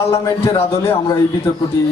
পার্লামেন্টের আদলে আমরা এই বিতর্কটি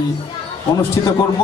অনুষ্ঠিত করব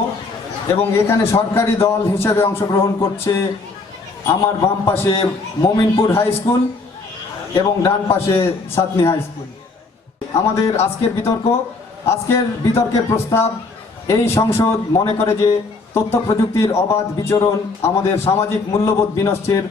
এবং এখানে সরকারি দল হিসেবে অংশগ্রহণ করছে আমার বাম পাশে মমিনপুর হাই স্কুল এবং ডান পাশে সাতনি হাই স্কুল। আমাদের আজকের বিতর্কের প্রস্তাব, এই সংসদ মনে করে যে তথ্য প্রযুক্তির অবাধ বিচরণ আমাদের সামাজিক মূল্যবোধ বিনষ্টের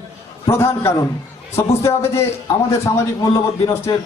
প্রধান কারণ। বুঝতে হবে যে আমাদের সামাজিক মূল্যবোধ বিনষ্টের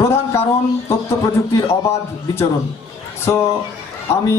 প্রধান কারণ তথ্য প্রযুক্তির অবাধ বিচরণ। আমি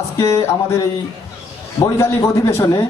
আজকে আমাদের এই বৈকালিক অধিবেশনে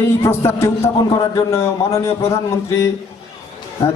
এই প্রস্তাবটি উত্থাপন করার জন্য মাননীয় প্রধানমন্ত্রী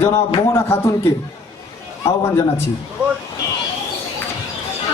জনাব মোহনা খাতুনকে আহ্বান জানাচ্ছি।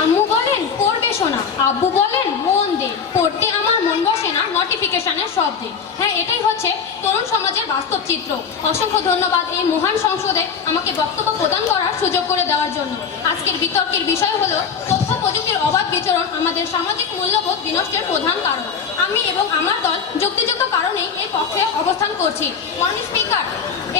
আম্মু বলেন পড়বে শোনা, আব্বু বলেন মন দে, পড়তে আমার মন বসে না নোটিফিকেশনের শব্দে। হ্যাঁ, এটাই হচ্ছে তরুণ সমাজের বাস্তব চিত্র। অসংখ্য ধন্যবাদ এই মহান সংসদে আমাকে বক্তব্য প্রদান করার সুযোগ করে দেওয়ার জন্য। আজকের বিতর্কের বিষয় হলো তথ্য প্রযুক্তির অবাধ বিচরণ আমাদের সামাজিক মূল্যবোধ বিনষ্টের প্রধান কারণ। আমি এবং আমার দল যুক্তিযুক্ত কারণেই এর পক্ষে অবস্থান করছি। মাননীয় স্পিকার,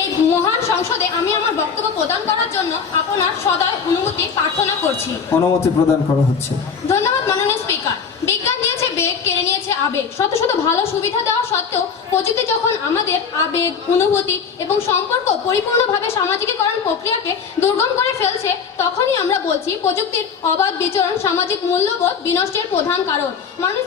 এই মহান সংসদে আমি আমার বক্তব্য প্রদান করার জন্য আপনার সদয় অনুমতি প্রার্থনা করছি। অনুমতি প্রদান করা হচ্ছে। ধন্যবাদ মাননীয় স্পিকার। বিজ্ঞান দিয়েছে বেগ, কেড়ে নিয়েছে আবেগ। শত শত ভালো সুবিধা দেওয়া সত্ত্বেও প্রযুক্তি যখন আমাদের আবেগ, অনুভূতি এবং সম্পর্ক পরিপূর্ণভাবে সামাজিকীকরণ প্রক্রিয়াকে দুর্গম করে ফেলছে, তখনই আমরা বলছি প্রযুক্তির অবাধ বিচরণ সামাজিক মূল্যবোধ বিনষ্টের প্রধান কারণ। মাননীয়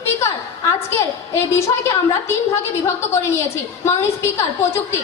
স্পিকার, আজকের এই বিষয়কে আমরা 3 ভাগে বিভক্ত করে নিয়েছি। মাননীয় স্পিকার, প্রযুক্তি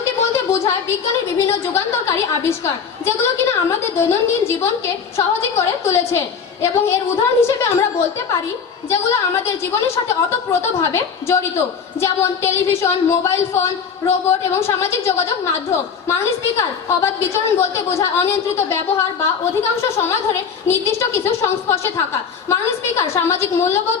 বলতে বোঝায় বিজ্ঞানের বিভিন্ন যুগান্তকারী আবিষ্কার, যেগুলো কিনা আমাদের দৈনন্দিন জীবনকে সহজে করে তুলেছে। এবং এর উদাহরণ হিসেবে আমরা বলতে পারি যেগুলো আমাদের জীবনের সাথে ওতপ্রোতভাবে জড়িত, যেমন টেলিভিশন, মোবাইল ফোন, রোবট এবং সামাজিক যোগাযোগ মাধ্যম। মাননীয় স্পিকার, অবাধ বিচরণ বলতে বোঝায় অনিয়ন্ত্রিত ব্যবহার বা অধিকাংশ সময় ধরে নির্দিষ্ট কিছু সংস্পর্শে থাকা। মাননীয় স্পিকার, সামাজিক মূল্যবোধ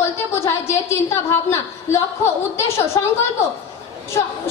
বলতে বোঝায় যে চিন্তা ভাবনা, লক্ষ্য, উদ্দেশ্য,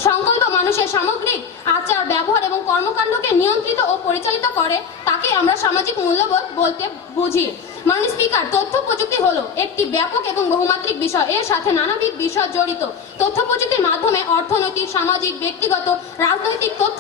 সংকল্প মানুষের সামগ্রিক আচার, ব্যবহার এবং কর্মকাণ্ডকে নিয়ন্ত্রিত ও পরিচালিত করে, তাকে আমরা সামাজিক মূল্যবোধ বলতে বুঝি। মাননীয় স্পিকার, তথ্য প্রযুক্তি হলো একটি ব্যাপক এবং বহুমাত্রিক বিষয়। এর সাথে নানাবিধ বিষয় জড়িত। তথ্য প্রযুক্তির মাধ্যমে অর্থনৈতিক, সামাজিক, ব্যক্তিগত, রাজনৈতিক তথ্য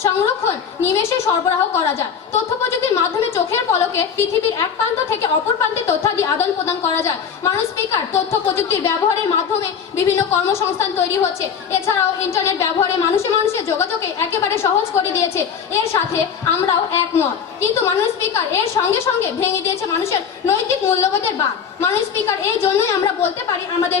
সংরক্ষণ নিমেষে সরবরাহ করা যায়। তথ্য প্রযুক্তির মাধ্যমে চোখের পলকে পৃথিবীর এক প্রান্ত থেকে অপর প্রান্তে তথ্যাদি আদান প্রদান করা যায়। মাননীয় স্পিকার, তথ্য প্রযুক্তির ব্যবহারের মাধ্যমে বিভিন্ন কর্মসংস্থান তৈরি হচ্ছে। এছাড়াও ইন্টারনেট ব্যবহারে মানুষের যোগাযোগে একেবারে সহজ করে দিয়েছে। এর সাথে আমরাও একমত। কিন্তু মাননীয় স্পিকার, এর সঙ্গে সঙ্গে ভেঙে দিয়েছে মানুষের নৈতিক মূল্যবোধের বাঁধ। মাননীয় স্পিকার, এই জন্যই আমরা বলতে পারি আমাদের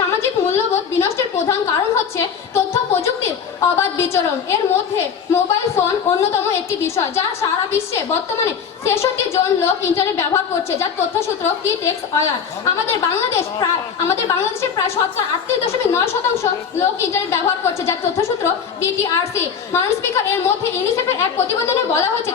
সামাজিক মূল্যবোধ বিনষ্টের প্রধান কারণ হচ্ছে তথ্য প্রযুক্তির অবাধ বিচরণ। এর মধ্যে মোবাইল ফোন অন্যতম একটি বিষয়, যা সারা বিশ্বে বর্তমানে 63 জন লোক ইন্টারনেট ব্যবহার করছে, যার তথ্যসূত্র কি টেক্স অয়ার। আমাদের বাংলাদেশের প্রায় 38.9% লোক ইন্টারনেট ব্যবহার করছে, যার তথ্যসূত্র BTRC। মাননীয় স্পিকার, এর মধ্যে ইউনিসেফের এক প্রতিবেদনে বলা হয়েছে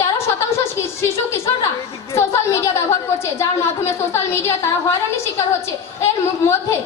13% শিশু কিশোররা সোশ্যাল মিডিয়া ব্যবহার করছে, যার মাধ্যমে সোশ্যাল মিডিয়া তারা হয়রানির শিকার হচ্ছে। এর মধ্যে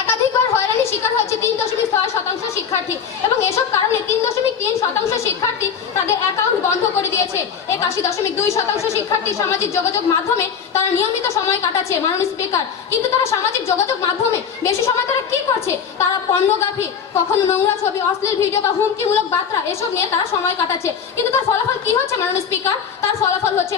একাধিকবার হয়রানির শিকার হচ্ছে 3.6% শিক্ষার্থী, এবং এসব কারণে 3.3% শিক্ষার্থী তাদের অ্যাকাউন্ট বন্ধ করে দিয়েছে। 81.2% শিক্ষার্থী সামাজিক যোগাযোগ মাধ্যমে তারা নিয়মিত সময় কাটাচ্ছে। মাননীয় স্পিকার, কিন্তু তারা সামাজিক যোগাযোগ মাধ্যমে বেশি সময় তারা কি করছে? তারা পর্নোগ্রাফি, কখনো নোংরা ছবি, অশ্লীল ভিডিও বা হুমকিমূলক বার্তা, এসব নিয়ে তারা সময় কাটাচ্ছে। কিন্তু তার ফলাফল কি হচ্ছে মাননীয় স্পিকার? তার ফলাফল হচ্ছে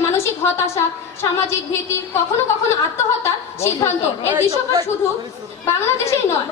মানসিক হতাশা, সামাজিক ভীতি, কখনো কখনো আত্মহত্যার সিদ্ধান্ত। এই দৃশ্যটা শুধু বাংলাদেশেই নয়,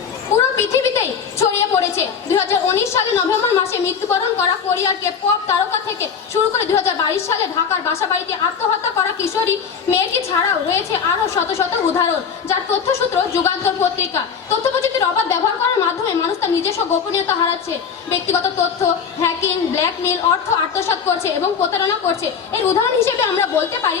পুরো পৃথিবীতেই ছড়িয়ে পড়েছে। 2019 সালে নভেম্বর মাসে মৃত্যুবরণ করা কোরিয়ার পপ তারকা থেকে শুরু করে 2022 সালে ঢাকার বাসাবাড়িতে আত্মহত্যা করা কিশোরী মেয়েটি ছাড়াও রয়েছে আরও শত শত উদাহরণ, যার তথ্যসূত্র যুগান্তর পত্রিকা। তথ্য প্রযুক্তির অবাধ ব্যবহার করার মাধ্যমে মানুষ তার নিজস্ব গোপনীয়তা হারাচ্ছে, ব্যক্তিগত তথ্য হ্যাকিং, ব্ল্যাকমেইল, অর্থ আত্মসাৎ করছে এবং প্রতারণা করছে। এর উদাহরণ হিসেবে আমরা বলতে পারি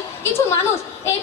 কিছু মানুষ এই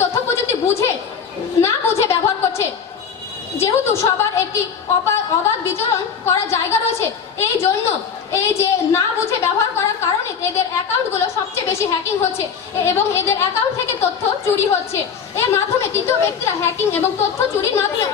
তথ্য প্রযুক্তি না বুঝে ব্যবহার করছে। যেহেতু সবার একটি অবাধ বিচরণ করার জায়গা রয়েছে, এই জন্য এই যে না বুঝে ব্যবহার করার কারণে এদের অ্যাকাউন্টগুলো সবচেয়ে বেশি হ্যাকিং হচ্ছে এবং এদের অ্যাকাউন্ট থেকে তথ্য চুরি হচ্ছে। এর মাধ্যমে তৃতীয় ব্যক্তিরা হ্যাকিং এবং তথ্য চুরির মাধ্যমে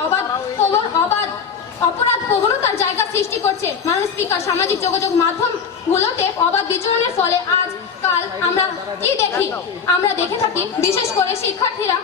অপরাধ প্রবণতার জায়গা সৃষ্টি করছে। মাননীয় স্পিকার, সামাজিক যোগাযোগ মাধ্যমগুলোতে অবাধ বিচরণের ফলে আজকাল আমরা কি দেখি? আমরা দেখে থাকি বিশেষ করে শিক্ষার্থীরা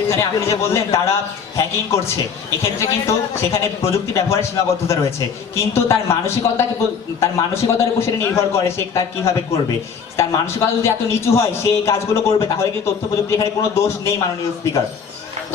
এখানে আপনি যে বললেন তারা হ্যাকিং করছে, এক্ষেত্রে কিন্তু সেখানে প্রযুক্তি ব্যবহারের সীমাবদ্ধতা রয়েছে, কিন্তু তার মানসিকতার উপর সেটা নির্ভর করে সে তার কিভাবে করবে। তার মানসিকতা যদি এত নিচু হয় সে এই কাজগুলো করবে, তাহলে কিন্তু তথ্য প্রযুক্তি এখানে কোনো দোষ নেই মাননীয় স্পিকার,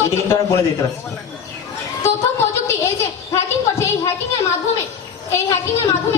এটা কিন্তু আমরা বলে দিতে পারছি। তথ্য প্রযুক্তি এই যে হ্যাকিং করছে, এই হ্যাকিং এর মাধ্যমে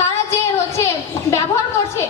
তারা যে হচ্ছে ব্যবহার করছে,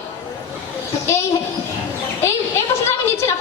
এই এই এই প্রশ্নটা আমি নিচ্ছি না,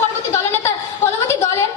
পরবর্তী দলের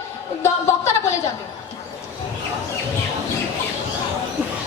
বক্তারা বলে যাবে।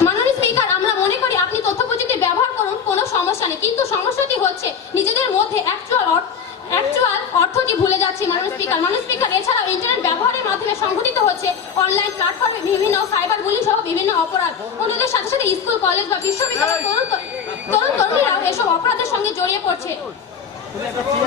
মাননীয় স্পিকার, আমরা মনে করি আপনি তথ্য প্রযুক্তি ব্যবহার করুন, কোনো সমস্যা নেই, কিন্তু সমস্যাটি হচ্ছে নিজেদের মধ্যে অ্যাকচুয়াল অর্থটি ভুলে যাচ্ছে। মাননীয় স্পিকার, এছাড়াও ইন্টারনেট ব্যবহারের মাধ্যমে সংঘটিত হচ্ছে অনলাইন প্ল্যাটফর্মে বিভিন্ন সাইবার বুলিং সহ বিভিন্ন অপরাধ। অন্যদের সাথে সাথে স্কুল, কলেজ বা বিশ্ববিদ্যালয়ের তরুণীরাও এসব অপরাধের সঙ্গে জড়িয়ে পড়ছে।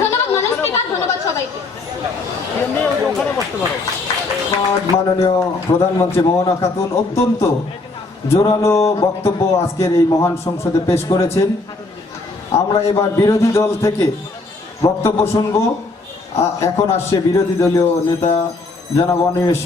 ধন্যবাদ মাননীয় স্পিকার, ধন্যবাদ সবাইকে। মাননীয় প্রধানমন্ত্রী মোহনা খাতুন অত্যন্ত জোরালো বক্তব্য আজকের এই মহান সংসদে পেশ করেছেন। আমরা এবার বিরোধী দল থেকে বক্তব্য শুনব। এখন আসছে বিরোধী দলীয় নেতা জনাব অনিমেষ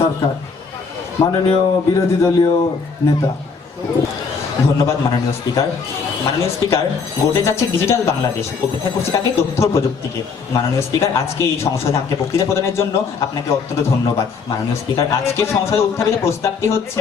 সরকার, মাননীয় বিরোধী দলীয় নেতা। ধন্যবাদ মাননীয় স্পিকার, ঘটে যাচ্ছে ডিজিটাল বাংলাদেশ, অপেক্ষা করছে কাকে? তথ্য প্রযুক্তিকে। মাননীয় স্পিকার, আজকে এই সংসদে আমাকে বক্তৃতা প্রদানের জন্য আপনাকে অত্যন্ত ধন্যবাদ। মাননীয় স্পিকার, আজকের সংসদে উত্থাপিত প্রস্তাবটি হচ্ছে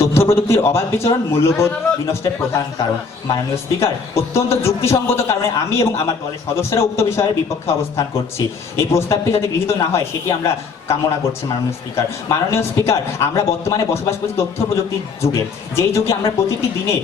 তথ্য প্রযুক্তির অবাধ বিচরণ মূল্যবোধ বিনষ্টের প্রধান কারণ। মাননীয় স্পিকার, অত্যন্ত যুক্তিসঙ্গত কারণে আমি এবং আমার দলের সদস্যরা উক্ত বিষয়ের বিপক্ষে অবস্থান করছি। এই প্রস্তাবটি যাতে গৃহীত না হয় সেটি আমরা কামনা করছি। মাননীয় স্পিকার, আমরা বর্তমানে বসবাস করছি তথ্য প্রযুক্তির যুগে, যেই যুগে আমরা প্রতিটি দিনে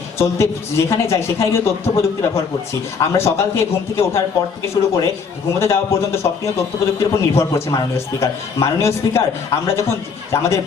যেখানে যাই সেখানে কিন্তু তথ্য প্রযুক্তি ব্যবহার করছি। আমরা সকাল থেকে ঘুম থেকে ওঠার পর থেকে শুরু করে ঘুমোতে যাওয়া পর্যন্ত সব কিন্তু তথ্য প্রযুক্তির উপর নির্ভর করছে। মাননীয় স্পিকার, আমরা যখন আমাদের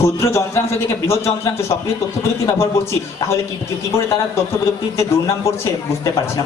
ক্ষুদ্র যন্ত্রাংশ থেকে বৃহৎ যন্ত্রাংশ সবকিছু তথ্য প্রযুক্তি ব্যবহার করছি, তাহলে কি করে তারা তথ্য প্রযুক্তির যে দুর্নাম করছে বুঝতে পারছি না।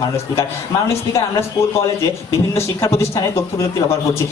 মাননীয় স্পিকার, আমরা স্কুল, কলেজে, বিভিন্ন শিক্ষা প্রতিষ্ঠানে তথ্য প্রযুক্তি ব্যবহার করছি।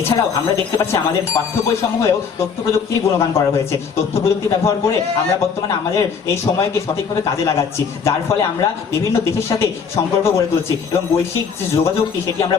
এছাড়াও আমরা দেখতে পাচ্ছি আমাদের পাঠ্য বই সমূহেও তথ্য প্রযুক্তির গুণগান করা হয়েছে। তথ্য প্রযুক্তি ব্যবহার করে আমরা বর্তমানে আমাদের এই সময়কে সঠিকভাবে কাজে লাগাচ্ছি, যার ফলে আমরা বিভিন্ন দেশের সাথে সম্পর্ক গড়ে তুলছি এবং বৈশ্বিক যে যোগাযোগটি সেটি আমরা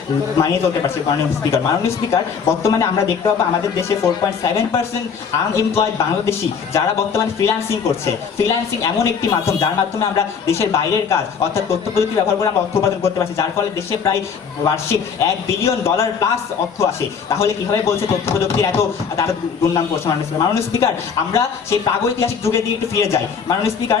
মানিয়ে চলতে পারছি। মাননীয় স্পিকার, বর্তমানে আমরা দেখতে পাবো আমাদের দেশে 4.7% আনএমপ্লয়েড বাংলাদেশি যারা বর্তমানে ফ্রিল্যান্সিং করছে। ফ্রিল্যান্সিং এমন একটি মাধ্যম যার মাধ্যমে আমরা দেশের বাইরের কাজ অর্থাৎ তথ্য প্রযুক্তি ব্যবহার করে আমরা অর্থ উপার্জন করতে পারছি, যার ফলে দেশে প্রায় বার্ষিক $1 বিলিয়ন প্লাস অর্থ আসে। তাহলে কিভাবে বলছে তথ্য প্রযুক্তির এত তারা দুর্নাম করছে? মাননীয় স্পিকার, আমরা সেই প্রাগৈতিহাসিক যুগের দিকে একটু ফিরে যাই। মাননীয় স্পিকার,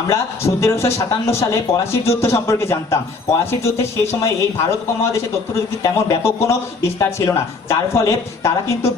আমরা 1757 সালে পলাশির যুদ্ধ সম্পর্কে জানতাম। পলাশির যুদ্ধে সেই সময় এই ভারত উপমহাদেশে তথ্য প্রযুক্তির তেমন ব্যাপক কোনো বিস্তার ছিল না, যার ফলে তারা কিন্তু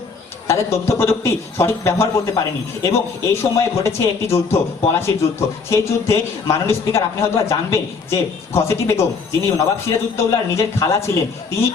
তাদের তথ্য প্রযুক্তি সঠিক ব্যবহার করতে পারেনি এবং এই সময়ে ঘটেছে একটি যুদ্ধ, পলাশির যুদ্ধ। সেই যুদ্ধে মাননীয় স্পিকার, আপনি হয়তো জানবেন যে ঘসেটি বেগম, যিনি নবাব সিরাজউদ্দৌলার নিজের খালা ছিলেন, তিনি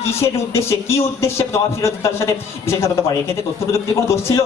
কি উদ্দেশ্যে নবাব সিরাজউদ্দৌলার সাথে বিশেষায়িত করে? এক্ষেত্রে তথ্য প্রযুক্তির কোনো দোষ ছিল?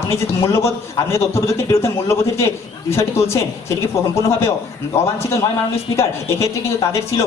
আপনি যে তথ্য প্রযুক্তির বিরুদ্ধে মূল্যবোধের যে বিষয়টি তুলছেন সেটি কি সম্পূর্ণভাবে অবাঞ্ছিত নয়? মাননীয় স্পিকার, এক্ষেত্রে কিন্তু তাদের ছিল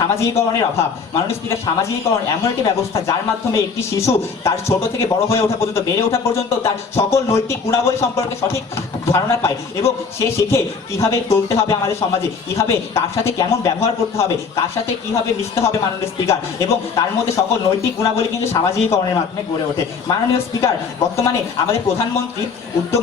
সামাজিকীকরণের অভাব। মাননীয় স্পিকার, সামাজিকীকরণ এমন একটি ব্যবস্থা যার মাধ্যমে একটি শিশু তার ছোট থেকে বড় হয়ে ওঠা বেড়ে ওঠা পর্যন্ত তার সকল নৈতিক গুণাবলী সম্পর্কে সঠিক ধারণা পায় এবং সে শেখে কিভাবে চলতে হবে আমাদের সমাজে, কিভাবে কার সাথে কেমন ব্যবহার করতে হবে, কার সাথে কিভাবে মিশতে হবে। মাননীয় স্পিকার, এবং তার মধ্যে সকল নৈতিক গুণাবলী কিন্তু সামাজিকীকরণের মাধ্যমে গড়ে ওঠে। মাননীয় স্পিকার, বর্তমানে আমাদের প্রধানমন্ত্রী উদ্যোগ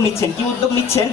নিচ্ছেন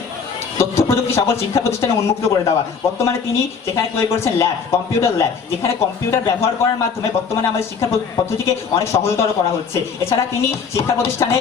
তথ্য প্রযুক্তি সকল শিক্ষা প্রতিষ্ঠানে উন্মুক্ত করে দেওয়া। বর্তমানে তিনি যেখানে তৈরি করেছেন কম্পিউটার ল্যাব, যেখানে কম্পিউটার ব্যবহার করার মাধ্যমে বর্তমানে আমাদের শিক্ষা পদ্ধতিকে অনেক সহজতর করা হচ্ছে। এছাড়া তিনি শিক্ষা প্রতিষ্ঠানে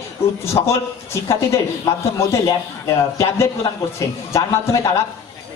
সকল শিক্ষার্থীদের মধ্যে ট্যাবলেট প্রদান করছেন, যার মাধ্যমে তারা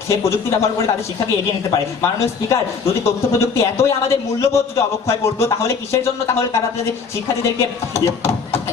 সেই প্রযুক্তি ব্যবহার করে তাদের শিক্ষাকে এগিয়ে নিতে পারে। মাননীয় স্পিকার, যদি তথ্য প্রযুক্তি এতই আমাদের মূল্যবোধ যদি অবক্ষয় করতো, তাহলে কিসের জন্য তাহলে তারা তাদের শিক্ষার্থীদেরকে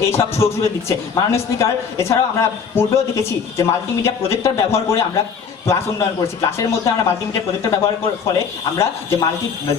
এইসব সুযোগ সুবিধা দিচ্ছে? মাননীয় স্পিকার, এছাড়াও আমরা পূর্বেও দেখেছি যে মাল্টিমিডিয়া প্রজেক্টর ব্যবহার করে আমরা ক্লাস উন্নয়ন করছি। ক্লাসের মধ্যে আমরা মাল্টিমিডিয়া প্রজেক্টর ব্যবহার করার ফলে আমরা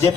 যে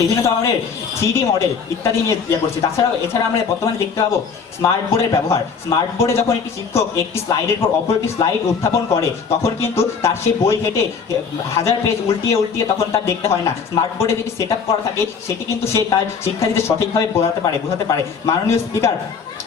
বিভিন্ন ধরনের 3D মডেল ইত্যাদি নিয়ে করছি। এছাড়া আমরা বর্তমানে দেখতে পাবো স্মার্ট বোর্ডের ব্যবহার। স্মার্ট বোর্ডে যখন একটি শিক্ষক একটি স্লাইডের পর অপর একটি স্লাইড উত্থাপন করে, তখন কিন্তু তার সেই বই ঘেটে 1000 পেজ উল্টিয়ে তখন তার দেখতে হয় না। স্মার্ট বোর্ডে যেটি সেট আপ করা থাকে সেটি কিন্তু সে তার শিক্ষার্থীদের সঠিকভাবে বোঝাতে পারে। মাননীয় স্পিকার,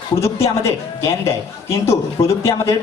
প্রযুক্তি আমাদের জ্ঞান দেয়, কিন্তু প্রযুক্তি আমাদের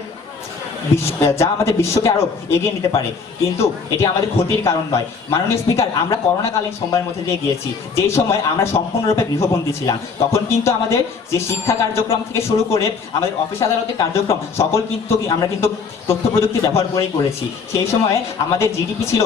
যা আমাদের বিশ্বকে আরো এগিয়ে নিতে পারে, কিন্তু এটি আমাদের ক্ষতির কারণ নয়। মাননীয় স্পিকার, আমরা করোনাকালীন সময়ের মধ্যে দিয়ে গিয়েছি, যেই সময় আমরা সম্পূর্ণরূপে গৃহবন্দী ছিলাম। তখন কিন্তু আমাদের যে শিক্ষা কার্যক্রম থেকে শুরু করে আমাদের অফিস আদালতের কার্যক্রম সকল কিন্তু আমরা কিন্তু তথ্য প্রযুক্তি ব্যবহার করেই করেছি। সেই সময়ে আমাদের জিডিপি ছিল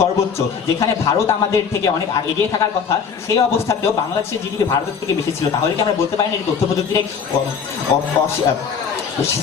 সর্বোচ্চ, যেখানে ভারত আমাদের থেকে অনেক এগিয়ে থাকার কথা, সেই অবস্থাতেও বাংলাদেশের জিডিপি ভারতের থেকে বেশি ছিল। তাহলে কি আমরা বলতে পারি না এই তথ্য প্রযুক্তির এক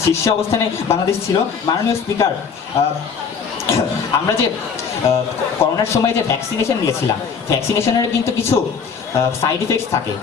শীর্ষ অবস্থানে বাংলাদেশ ছিল? মাননীয় স্পিকার, আমরা যে করোনার সময় যে ভ্যাকসিনেশন নিয়েছিলাম, ভ্যাকসিনেশনের কিন্তু কিছু সাইড ইফেক্টস থাকে।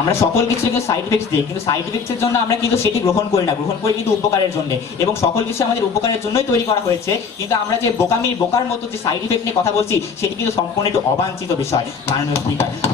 আমরা সকল কিছু কিন্তু সাইড ইফেক্টস দিই, কিন্তু সাইড ইফেক্টসের জন্য আমরা কিন্তু সেটি গ্রহণ করি না, গ্রহণ করি কিন্তু উপকারের জন্য, এবং সকল কিছু আমাদের উপকারের জন্যই তৈরি করা হয়েছে। কিন্তু আমরা যে বোকার মতো যে সাইড ইফেক্ট নিয়ে কথা বলছি, সেটি কিন্তু সম্পূর্ণ একটু অবাঞ্ছিত বিষয়।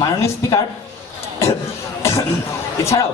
মাননীয় স্পিকার, এছাড়াও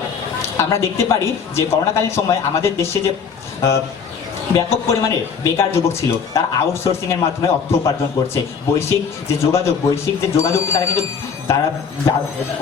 আমরা দেখতে পারি যে করোনাকালীন সময় আমাদের দেশে যে ব্যাপক পরিমাণে বেকার যুবক ছিল, তারা আউটসোর্সিং এর মাধ্যমে অর্থ উপার্জন করছে। বৈশ্বিক যে যোগাযোগ তারা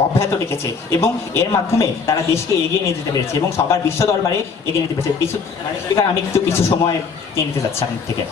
অব্যাহত রেখেছে, এবং এর মাধ্যমে তারা দেশকে এগিয়ে নিয়ে যেতে পেরেছে এবং সবার বিশ্ব দরবারে এগিয়ে নিতে পেরেছে। স্পিকার, আমি কিছু সময় নিয়ে নিতে চাচ্ছি আপনার থেকে।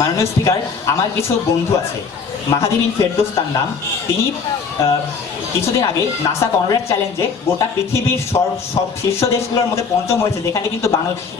মাননীয় স্পিকার, আমার কিছু বন্ধু আছে, মাহাদি বিন ফেরদৌস তার নাম। তিনি কিছুদিন আগে নাসা কনরাড চ্যালেঞ্জে গোটা পৃথিবীর সব শীর্ষ দেশগুলোর মধ্যে পঞ্চম হয়েছে, যেখানে কিন্তু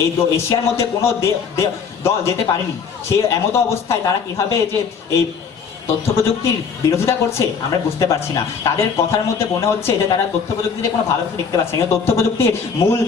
এই এশিয়ার মধ্যে কোনো দল যেতে পারেনি। সেই এমতো অবস্থায় তারা কিভাবে যে এই তথ্য প্রযুক্তির বিরোধিতা করছে আমরা বুঝতে পারছি না। তাদের কথার মধ্যে মনে হচ্ছে যে তারা তথ্য প্রযুক্তিতে কোনো ভালো কিছু দেখতে পাচ্ছে না, কিন্তু তথ্য প্রযুক্তির মূল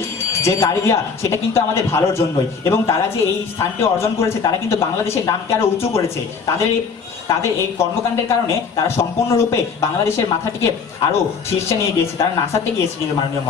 যে কারিয়া সেটা কিন্তু আমাদের ভালোর জন্যই, এবং তারা যে এই স্থানটি অর্জন করেছে, তারা কিন্তু বাংলাদেশের নামকে আরো উঁচু করেছে। তাদের এই কর্মকাণ্ডের কারণে তারা সম্পূর্ণরূপে বাংলাদেশের মাথাটিকে আরো শীর্ষে নিয়ে গিয়েছে, তারা নাসাতে গিয়েছে। কিন্তু মাননীয়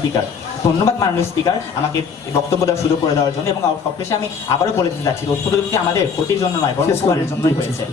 স্পিকার, ধন্যবাদ মাননীয় স্পিকার আমাকে বক্তব্য দেওয়ার সুযোগ করে দেওয়ার জন্য। এবং সবশেষে আমি আবারও বলে দিতে চাচ্ছি, তথ্য প্রযুক্তি আমাদের ক্ষতির জন্য নয়, বরং উপকারের জন্যই হয়েছে।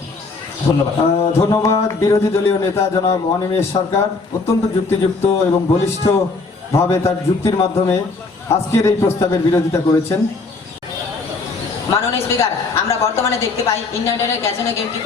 ধন্যবাদ বিরোধী দলীয় নেতা জনাব অনিমেষ সরকার, অত্যন্ত যুক্তিযুক্ত এবং বলিষ্ঠভাবে তার যুক্তির মাধ্যমে আজকের এই প্রস্তাবের বিরোধিতা করেছেন। মাননীয় স্পিকার, আমরা বর্তমানে দেখতে পাই ইন্টারনেটের ক্যাসিনো গেমটি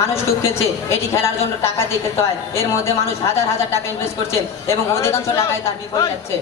মানুষ খুব খেলছে। এটি খেলার জন্য টাকা দিয়ে খেলতে হয়, এর মধ্যে মানুষ হাজার হাজার টাকা ইনভেস্ট করছে এবং অধিকাংশ টাকায় তার বিফলে যাচ্ছে।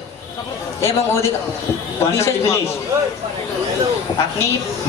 এবং আপনি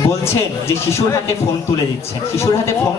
বলছেন যে শিশুর হাতে ফোন তুলে দিচ্ছেন, শিশুর হাতে ফোন।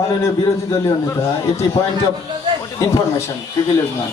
মাননীয় বিরোধী দলীয় নেতা, এটি পয়েন্ট অফ ইনফরমেশন, প্রিভিলেজ নয়।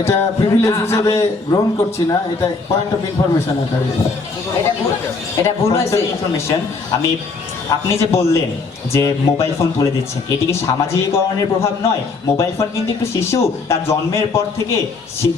এটা প্রিভিলেজ হিসেবে গ্রহণ করছি না, এটা পয়েন্ট অফ ইনফরমেশন আকারে। এটা ভুল হয়েছে ইনফরমেশন। আপনি যে বললেন যে মোবাইল ফোন তুলে দিচ্ছেন, এটি কি সামাজিকীকরণের প্রভাব নয়? মোবাইল ফোন কিন্তু একটু শিশু তার জন্মের পর থেকে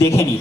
দেখেনি,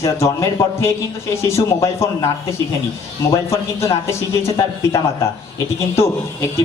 সেটা জন্মের পর থেকে কিন্তু সেই শিশু মোবাইল ফোন নাড়তে শিখেনি। মোবাইল ফোন কিন্তু নাড়তে শিখিয়েছে তার পিতামাতা। এটি কিন্তু একটি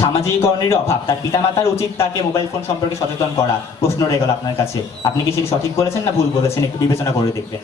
সামাজিকীকরণের অভাব। তার পিতামাতার উচিত তাকে মোবাইল ফোন সম্পর্কে সচেতন করা। প্রশ্ন রয়ে গেল আপনার কাছে, আপনি কি সেটি সঠিক বলেছেন না ভুল বলেছেন? একটু বিবেচনা করে দেখবেন।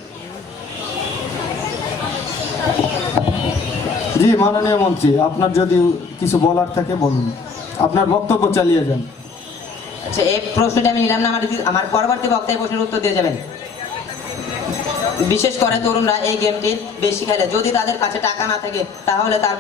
জি মাননীয় মন্ত্রী, আপনার যদি কিছু বলার থাকে বলুন, আপনার বক্তব্য চালিয়ে যান। আচ্ছা, এই প্রশ্নটা আমি নিলাম না, আমার পরবর্তী বক্তায় প্রশ্নের উত্তর দিয়ে যাবেন। বিশেষ করে তরুণরা এই গেমটি বেশি খেলে। যদি তাদের কাছে টাকা না থাকে তাহলে তার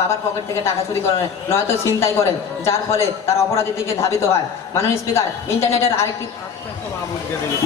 বাবার পকেট থেকে টাকা চুরি করে, নয়তো ছিনতাই করে, যার ফলে তার অপরাধীর দিকে ধাবিত হয়। মাননীয় স্পিকার, ইন্টারনেটের আরেকটি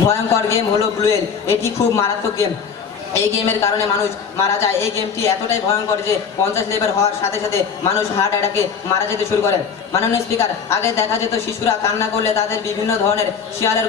ভয়ঙ্কর গেম হলো ব্লুয়েল। এটি খুব মারাত্মক গেম। এই গেমের কারণে মানুষ মারা যায়। এই গেমটি এতটাই ভয়ঙ্কর যে 50 লেভেল হওয়ার সাথে সাথে মানুষ হার্ট অ্যাটাকে মারা যেতে শুরু করে। মাননীয় স্পিকার, আগে দেখা যেত শিশুরা কান্না করলে তাদের বিভিন্ন ধরনের শিয়ালের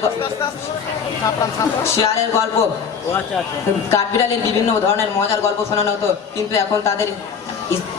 গল্প, কাঠবিড়ালির বিভিন্ন ধরনের মজার গল্প শোনানো হতো, কিন্তু এখন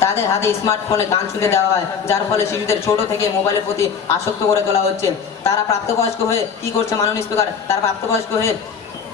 তাদের হাতে স্মার্টফোনে গান শুনতে দেওয়া হয়, যার ফলে শিশুদের ছোট থেকে মোবাইলের প্রতি আসক্ত করে তোলা হচ্ছে। তারা প্রাপ্তবয়স্ক হয়ে কি করছে মাননীয় স্পিকার? তারা প্রাপ্তবয়স্ক হয়ে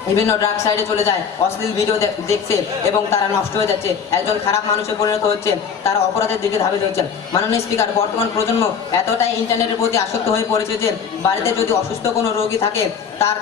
বিভিন্ন ড্রাগ সাইডে চলে যায়, অশ্লীল ভিডিও দেখছে এবং তারা নষ্ট হয়ে যাচ্ছে, একজন খারাপ মানুষে পরিণত হচ্ছে, তারা অপরাধের দিকে ধাবিত হচ্ছে। মাননীয় স্পিকার, বর্তমান প্রজন্ম এতটাই ইন্টারনেটের প্রতি আসক্ত হয়ে পড়েছে যে বাড়িতে যদি অসুস্থ কোনো রোগী থাকে তার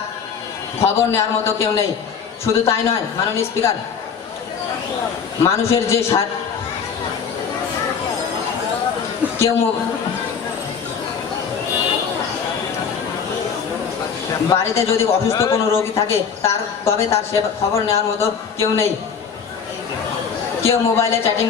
খবর নেওয়ার মতো কেউ নেই। শুধু তাই নয় মাননীয় স্পিকার, মানুষের যে বাড়িতে যদি অসুস্থ কোনো রোগী থাকে তবে তার খবর নেওয়ার মতো কেউ নেই। কেউ মোবাইলে চ্যাটিং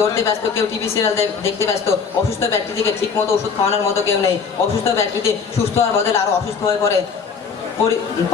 করতে ব্যস্ত, কেউ টিভি সিরিয়াল দেখতে ব্যস্ত। অসুস্থ ব্যক্তিটিকে ঠিক মতো ওষুধ খাওয়ানোর মতো কেউ নেই। অসুস্থ ব্যক্তিটি সুস্থ হওয়ার বদলে আরও অসুস্থ হয়ে পড়ে।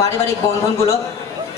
পারিবারিক বন্ধনগুলো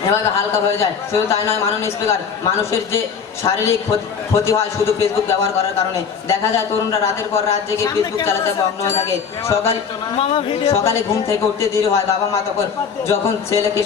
এভাবে হালকা হয়ে যায়। শুধু তাই নয় মাননীয় স্পিকার, মানুষের যে শারীরিক ক্ষতি হয় শুধু ফেসবুক ব্যবহার করার কারণে। দেখা যায় তরুণরা রাতের পর রাত জেগে ফেসবুক চালাতে মগ্ন হয়ে থাকে। সকালে ঘুম থেকে উঠতে দেরি হয়। বাবা মা তখন যখন ছেলেকে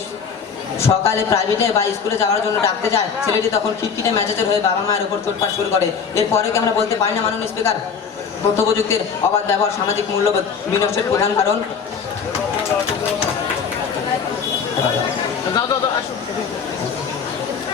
সকালে প্রাইভেটে বা স্কুলে যাওয়ার জন্য ডাকতে যায়, ছেলেটি তখন খিটখিটে মেসেজের হয়ে বাবা মায়ের উপর চোটপাট শুরু করে। এরপরে কি আমরা বলতে পারি না মাননীয় স্পিকার, তথ্য প্রযুক্তির অবাধ ব্যবহার সামাজিক মূল্যবোধ বিনষ্টের প্রধান কারণ?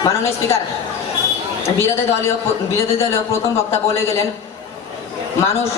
মাননীয় স্পিকার, বিরোধী দলীয় প্রথম বক্তা বলে গেলেন মানুষ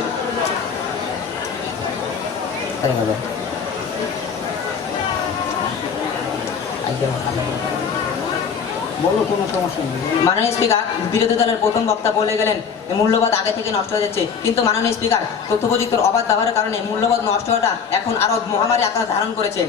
মাননীয় স্পিকার, বিরোধী দলের প্রথম বক্তা বলে গেলেন মূল্যবোধ আগে থেকে নষ্ট হয়ে যাচ্ছে। কিন্তু মাননীয় স্পিকার, তথ্য প্রযুক্তির অবাধ ব্যবহারের কারণে মূল্যবোধ নষ্ট হওয়াটা এখন আরো মহামারী আকার ধারণ করেছে।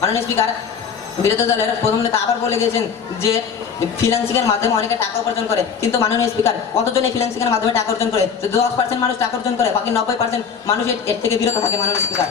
মাননীয় স্পিকার, বিরোধী দলের প্রথম নেতা আবার বলে গেছেন যে ফ্রিল্যান্সিং এর মাধ্যমে অনেকে টাকা উপার্জন করে। কিন্তু মাননীয় স্পিকার, কতজন এই ফ্রিল্যান্সিং এর মাধ্যমে টাকা অর্জন করে? যদি 10% মানুষ টাকা অর্জন করে, বাকি 90% মানুষ এর থেকে বিরত থাকে। মাননীয় স্পিকার,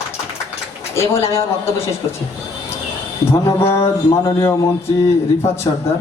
এই বলে আমি আমার বক্তব্য শেষ করছি। ধন্যবাদ মাননীয় মন্ত্রী রিফাত সর্দার।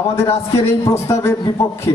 আমাদের আজকের এই প্রস্তাবের বিপক্ষে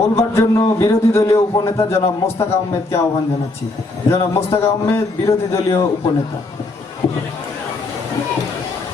বলবার জন্য বিরোধী দলীয় উপনেতা জনাব মোস্তাক আহমেদকে আহ্বান জানাচ্ছি। জনাব মোস্তাক আহমেদ, বিরোধী দলীয় উপনেতা।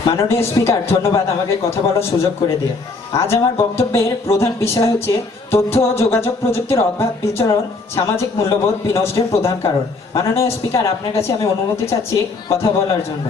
মাননীয় স্পিকার, ধন্যবাদ আমাকে কথা বলার সুযোগ করে দিয়ে। আজ আমার বক্তব্যের প্রধান বিষয় হচ্ছে তথ্য ও যোগাযোগ প্রযুক্তির অবাধ বিচরণ সামাজিক মূল্যবোধ বিনষ্টের প্রধান কারণ। মাননীয় স্পিকার, আপনার কাছে আমি অনুমতি চাচ্ছি কথা বলার জন্য।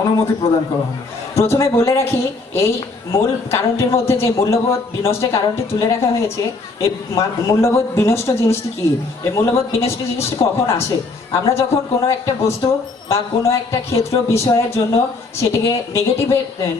অনুমতি প্রদান করা হবে। প্রথমে বলে রাখি, এই মূল কারণটির মধ্যে যে মূল্যবোধ বিনষ্টের কারণটি তুলে রাখা হয়েছে, এই মূল্যবোধ বিনষ্ট জিনিসটি কি, এই মূল্যবোধ বিনষ্ট জিনিসটি কখন আসে? আমরা যখন কোনো একটা বস্তু বা কোনো একটা ক্ষেত্র বিষয়ের জন্য সেটিকে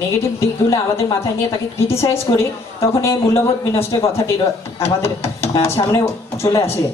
নেগেটিভ দিকগুলো আমাদের মাথায় নিয়ে তাকে ক্রিটিসাইজ করি, তখন এই মূল্যবোধ বিনষ্টের কথাটি আমাদের সামনে চলে আসে।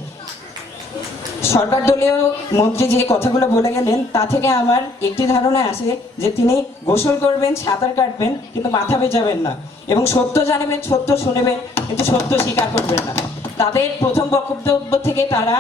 সরকার দলীয় মন্ত্রী যে কথাগুলো বলে গেলেন তা থেকে আমার একটি ধারণা আসে যে তিনি গোসল করবেন, সাঁতার কাটবেন, কিন্তু মাথা ভেজাবেন না, এবং সত্য জানবেন, সত্য শুনবেন, কিন্তু সত্য স্বীকার করবেন না। তাদের প্রথম বক্তব্য থেকে তারা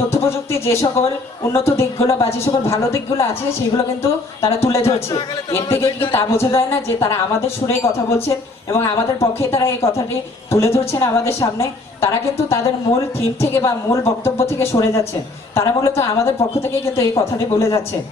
তথ্য প্রযুক্তির যে সকল উন্নত দিকগুলো বা যে সকল ভালো দিকগুলো আছে সেগুলো কিন্তু তারা তুলে ধরছে। এর থেকে কি তা বোঝা যায় না যে তারা আমাদের সুরেই কথা বলছেন এবং আমাদের পক্ষে তারা এই কথাটি তুলে ধরছেন আমাদের সামনে? তারা কিন্তু তাদের মূল থিম থেকে বা মূল বক্তব্য থেকে সরে যাচ্ছেন। তারা মূলত আমাদের পক্ষ থেকে কিন্তু এই কথাটি বলে যাচ্ছেন।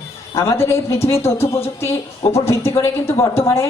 আমাদের এই পৃথিবীর তথ্য প্রযুক্তির উপর ভিত্তি করে কিন্তু বর্তমানে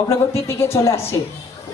অগ্রগতির দিকে চলে আসছে।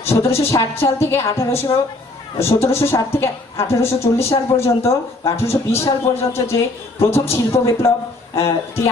1760 সাল থেকে 1760 থেকে 1840 সাল পর্যন্ত, 1820 সাল পর্যন্ত যে প্রথম শিল্প বিপ্লবটি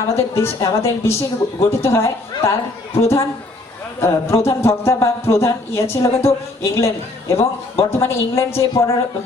আমাদের বিশ্বে গঠিত হয়, তার প্রধান বক্তা বা প্রধান ছিল কিন্তু ইংল্যান্ড। এবং বর্তমানে ইংল্যান্ড যে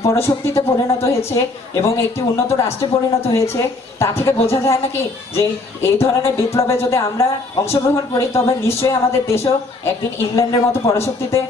পরাশক্তিতে পরিণত হয়েছে এবং একটি উন্নত রাষ্ট্রে পরিণত হয়েছে, তা থেকে বোঝা যায় নাকি যে এই ধরনের বিপ্লবে যদি আমরা অংশগ্রহণ করি তবে নিশ্চয়ই আমাদের দেশও একদিন ইংল্যান্ডের মতো পরাশক্তিতে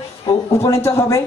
উপনীত হবে।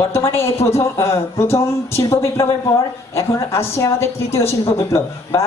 বর্তমানে এই প্রথম শিল্প বিপ্লবের পর এখন আসছে আমাদের তৃতীয় শিল্প বিপ্লব বা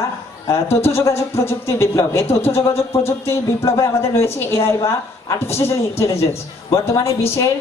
তথ্য যোগাযোগ প্রযুক্তির বিপ্লব। এই তথ্য যোগাযোগ প্রযুক্তির বিপ্লবে আমাদের রয়েছে এআই বা আর্টিফিশিয়াল ইন্টেলিজেন্স। বর্তমানে বিশ্বের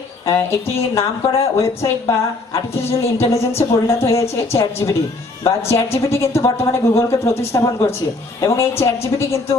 একটি নামকরা ওয়েবসাইট বা আর্টিফিশিয়াল ইন্টেলিজেন্সে পরিণত হয়েছে চ্যাট জিপিটি বা চ্যাট জিপিটি কিন্তু বর্তমানে গুগলকে প্রতিস্থাপন করছে। এবং এই চ্যাট জিপিটি কিন্তু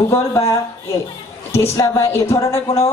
গুগল বা টেসলা বা এ ধরনের কোনো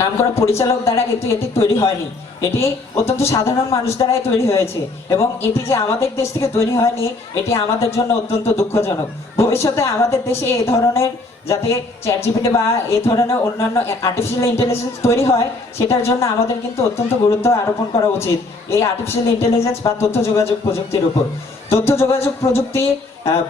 নামকরা পরিচালক দ্বারা কিন্তু এটি তৈরি হয়নি। এটি অত্যন্ত সাধারণ মানুষ দ্বারাই তৈরি হয়েছে এবং এটি যে আমাদের দেশ থেকে তৈরি হয়নি, এটি আমাদের জন্য অত্যন্ত দুঃখজনক। ভবিষ্যতে আমাদের দেশে এই ধরনের যাতে চ্যাট জিপিটি বা এই ধরনের অন্যান্য আর্টিফিশিয়াল ইন্টেলিজেন্স তৈরি হয়, সেটার জন্য আমাদের কিন্তু অত্যন্ত গুরুত্ব আরোপণ করা উচিত এই আর্টিফিশিয়াল ইন্টেলিজেন্স বা তথ্য যোগাযোগ প্রযুক্তির উপর। তথ্য যোগাযোগ প্রযুক্তি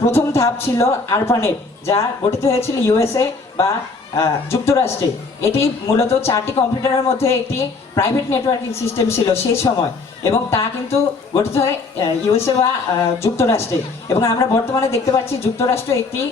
প্রথম ধাপ ছিল আরপানেট, যা গঠিত হয়েছিল ইউএসএ বা যুক্তরাষ্ট্রে। এটি মূলত 4টি কম্পিউটারের মধ্যে একটি প্রাইভেট নেটওয়ার্কিং সিস্টেম ছিল সেই সময়, এবং তা কিন্তু গঠিত হয় ইউএসএ বা যুক্তরাষ্ট্রে। এবং আমরা বর্তমানে দেখতে পাচ্ছি যুক্তরাষ্ট্র একটি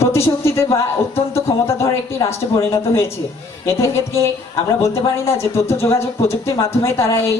প্রতিশক্তিতে বা অত্যন্ত ক্ষমতাধর একটি রাষ্ট্রে পরিণত হয়েছে। এ থেকে আমরা বলতে পারি না যে তথ্য যোগাযোগ প্রযুক্তির মাধ্যমে তারা এই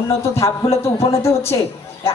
উন্নত ধাপগুলোতে উপনীত হচ্ছে।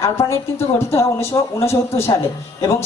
আরপানেট কিন্তু গঠিত হয় 1969 সালে, এবং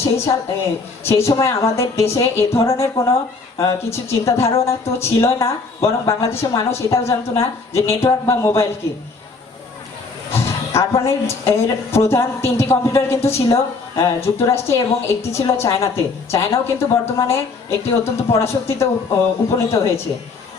সেই সময় আমাদের দেশে এ ধরনের কোনো কিছু চিন্তা ধারণা তো ছিল না, বরং বাংলাদেশের মানুষ এটাও জানতো না যে নেটওয়ার্ক বা মোবাইল কি। আরপানেট এর প্রধান 3টি কম্পিউটার কিন্তু ছিল যুক্তরাষ্ট্রে এবং একটি ছিল চায়নাতে। চায়নাও কিন্তু বর্তমানে একটি অত্যন্ত পরাশক্তিতে উপনীত হয়েছে।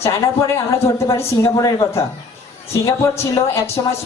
চায়নার পরে আমরা ধরতে পারি সিঙ্গাপুরের কথা। সিঙ্গাপুর ছিল একসময়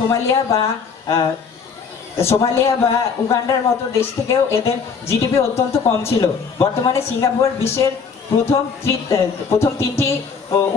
সোমালিয়া বা উগান্ডার মতো দেশ থেকেও এদের জিডিপি অত্যন্ত কম ছিল। বর্তমানে সিঙ্গাপুর বিশ্বের প্রথম 3টি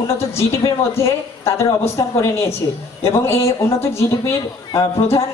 উন্নত জিডিপির মধ্যে তাদের অবস্থান করে নিয়েছে এবং এই উন্নত জিডিপির প্রধান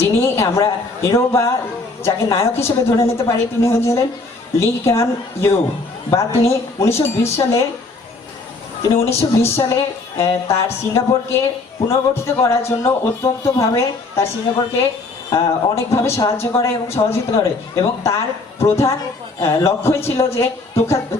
যিনি আমরা হিরো বা যাকে নায়ক হিসেবে ধরে নিতে পারি তিনি হচ্ছিলেন লি কুয়ান ইউ, বা তিনি 1920 সালে তার সিঙ্গাপুরকে পুনর্গঠিত করার জন্য অত্যন্তভাবে তার সিঙ্গাপুরকে অনেকভাবে সাহায্য করে এবং সহযোগিতা করে এবং তার প্রধান লক্ষ্যই ছিল যে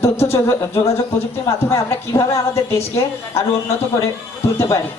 তথ্য যোগাযোগ প্রযুক্তির মাধ্যমে আমরা কিভাবে আমাদের দেশকে আরো উন্নত করে তুলতে পারি।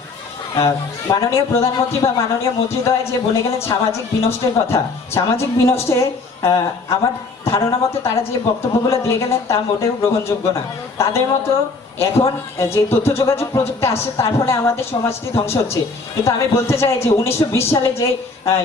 মাননীয় প্রধানমন্ত্রী বা মাননীয় মন্ত্রীদ্বয় যে বলে গেলেন সামাজিক বিনষ্টের কথা, সামাজিক বিনষ্টে আমার ধারণা মতে তারা যে বক্তব্যগুলো দিয়ে গেলেন তা মোটেও গ্রহণযোগ্য না। তাদের মতো এখন যে তথ্য যোগাযোগ প্রযুক্তি আসছে তার ফলে আমাদের সমাজটি ধ্বংস হচ্ছে, কিন্তু আমি বলতে চাই যে 1920 সালে যে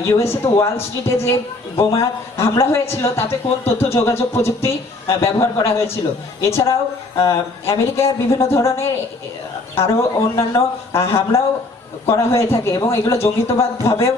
ইউএসএ তে ওয়াল স্ট্রিটে যে বোমা হামলা হয়েছিল তাতে কোন তথ্য যোগাযোগ প্রযুক্তি ব্যবহার করা হয়েছিল? এছাড়াও আমেরিকায় বিভিন্ন ধরনের আরো অন্যান্য হামলাও করা হয়ে থাকে এবং এগুলো জঙ্গিতবাদ ভাবেও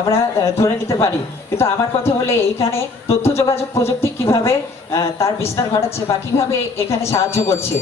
আমরা ধরে নিতে পারি। কিন্তু আমার কথা হলে এইখানে তথ্য যোগাযোগ প্রযুক্তি কিভাবে তার বিস্তার ঘটাচ্ছে বা কিভাবে এখানে সাহায্য করছে।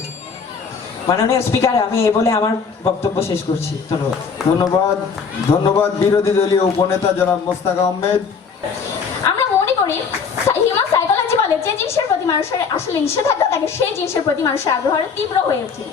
মাননীয় স্পিকার, আমি এই বলে আমার বক্তব্য শেষ করছি। ধন্যবাদ। ধন্যবাদ বিরোধী দলীয় উপনেতা জনাব মোস্তাক আহমেদ। আমরা মনে করি হিউম্যান সাইকোলজি বলে যে জিনিসের প্রতি মানুষের আসলে নিষেধাজ্ঞা থাকে সেই জিনিসের প্রতি মানুষের আগ্রহ তীব্র হয়ে ওঠে।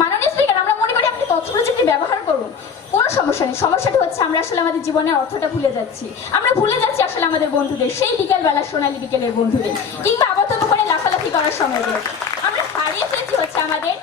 মাননীয় স্পিকার, আমরা মনে করি আপনি তথ্য প্রযুক্তি ব্যবহার করুন, কোনো সমস্যা নেই। সমস্যাটা হচ্ছে আমরা আসলে আমাদের জীবনের অর্থটা ভুলে যাচ্ছি। আমরা ভুলে যাচ্ছি আসলে আমাদের বন্ধুদের, সেই বিকেলবেলা সোনালী বিকেলের বন্ধুদের, কিংবা আবদ্ধ করে লাফালাফি করার সময়দের। আমরা হারিয়ে ফেলছি হচ্ছে আমাদের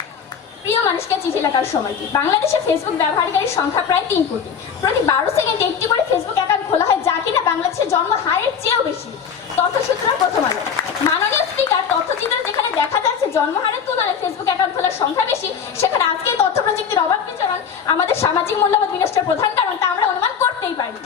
প্রিয় মানুষকে চিঠি লেখার সময়টি। বাংলাদেশে ফেসবুক ব্যবহারকারীর সংখ্যা প্রায় 3 কোটি। প্রতি 12 সেকেন্ডে একটি করে ফেসবুক অ্যাকাউন্ট খোলা হয়, যা কিনা বাংলাদেশের জন্ম হারের চেয়েও বেশি। তথ্যসূত্র প্রথম আলো। মাননীয় স্পিকার, তথ্যচিত্র যেখানে দেখা যাচ্ছে জন্মহারের তুলনায় ফেসবুক অ্যাকাউন্ট খোলার সংখ্যা বেশি, সেখানে আজকে তথ্য প্রযুক্তির অবাধ বিচরণ আমাদের সামাজিক মূল্যবোধ বিনষ্টের প্রধান কারণ তা আমরা অনুমান করতেই পারি।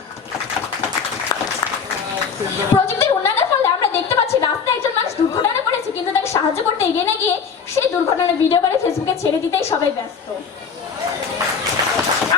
প্রযুক্তির উন্নয়নের ফলে আমরা দেখতে পাচ্ছি রাস্তায় একজন মানুষ দুর্ঘটনা করেছে, কিন্তু তাকে সাহায্য করতে এগিয়ে না গিয়ে সেই দুর্ঘটনার ভিডিও করে ফেসবুকে ছেড়ে দিতেই সবাই ব্যস্ত।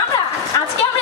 আমরা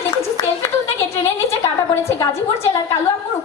দেখেছি সেলফি তুলতে গিয়ে ট্রেনের নিচে কাটা পড়েছে গাজীপুর জেলার কালুয়াপুর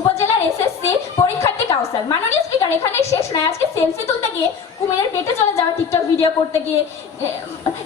উপজেলার এসএসসি পরীক্ষার্থী কাউসার। মাননীয় স্পিকার, এখানে শেষ নয়। আজকে সেলফি তুলতে গিয়ে কুমিরের পেটে চলে যাওয়া, টিকটক ভিডিও করতে গিয়ে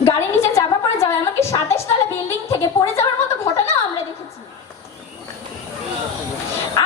গাড়ির নিচে চাপা পড়ে যাওয়া, এমনকি 27 তলা বিল্ডিং থেকে পড়ে যাওয়ার মতো ঘটনাও আমরা দেখেছি।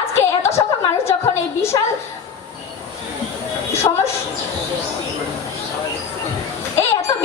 আজকে এত সংখ্যক মানুষ যখন এই বিশাল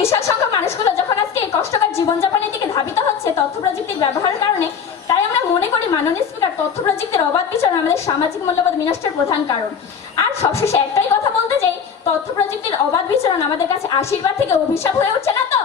বিশাল সংখ্যক মানুষগুলো যখন আজকে এই কষ্টকর জীবনযাপনের দিকে ধাবিত হচ্ছে তথ্য প্রযুক্তির ব্যবহারের কারণে, তাই আমরা মনে করি মাননীয় স্পিকার, তথ্য প্রযুক্তির অবাধ বিচরণ আমাদের সামাজিক মূল্যবোধ বিনষ্টের প্রধান কারণ। আর সবশেষে একটাই কথা বলতে চাই, তথ্য প্রযুক্তির অবাধ বিচরণ আমাদের কাছে আশীর্বাদ থেকে অভিশাপ হয়ে উঠছে না তো?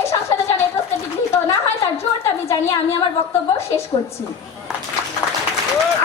এই সংসদে যেন এই প্রস্তাবটি গৃহীত না হয় তার জোর দাবি জানিয়ে আমি আমার বক্তব্য শেষ করছি।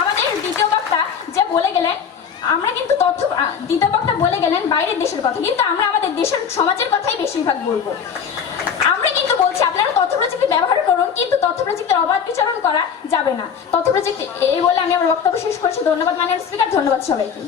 আমাদের দ্বিতীয় বক্তা যে বলে গেলেন, আমরা কিন্তু দ্বিতীয় বক্তা বলে গেলেন বাইরের দেশের কথা, কিন্তু আমরা আমাদের দেশের সমাজের কথাই বেশিরভাগ বলবো। আমরা কিন্তু বলছি আপনারা তথ্য প্রযুক্তি ব্যবহার করুন, কিন্তু তথ্য প্রযুক্তির অবাধ বিচরণ করা যাবে না। তথ্য প্রযুক্তি এই বলে আমি আমার বক্তব্য শেষ করছি। ধন্যবাদ মাননীয় স্পিকার, ধন্যবাদ সবাইকে।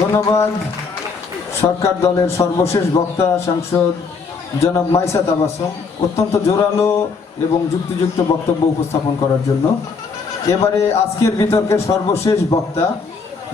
ধন্যবাদ সরকার দলের সর্বশেষ বক্তা সাংসদ জনাব মাইসা তাবাসসুম অত্যন্ত জোরালো এবং যুক্তিযুক্ত বক্তব্য উপস্থাপন করার জন্য। এবারে আজকের বিতর্কের সর্বশেষ বক্তা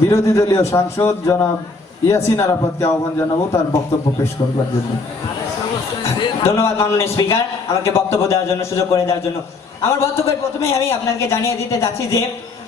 বিরোধী দলীয় সাংসদ জনাব ইয়াসিন আরাফাতকে আহ্বান জানাবো তার বক্তব্য পেশ করবার জন্য। ধন্যবাদ মাননীয় স্পিকার, আমাকে বক্তব্য দেওয়ার জন্য, সুযোগ করে দেওয়ার জন্য। আমার বক্তব্যের প্রথমেই আমি আপনাকে জানিয়ে দিতে যাচ্ছি যে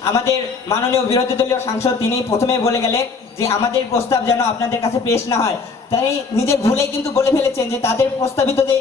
আমাদের মাননীয় বিরোধী দলীয় সাংসদ তিনি প্রথমেই বলে গেলে যে আমাদের প্রস্তাব যেন আপনাদের কাছে পেশ না হয়। তাই নিজের ভুলেই কিন্তু বলে ফেলেছেন যে তাদের প্রস্তাবিত যে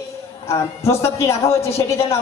প্রস্তাবটি রাখা হয়েছে সেটি যেন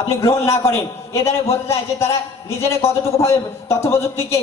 আপনি গ্রহণ না করেন। এ দ্বারা বোঝা যায় যে তারা নিজেরা কতটুকু ভাবে তথ্য প্রযুক্তিকে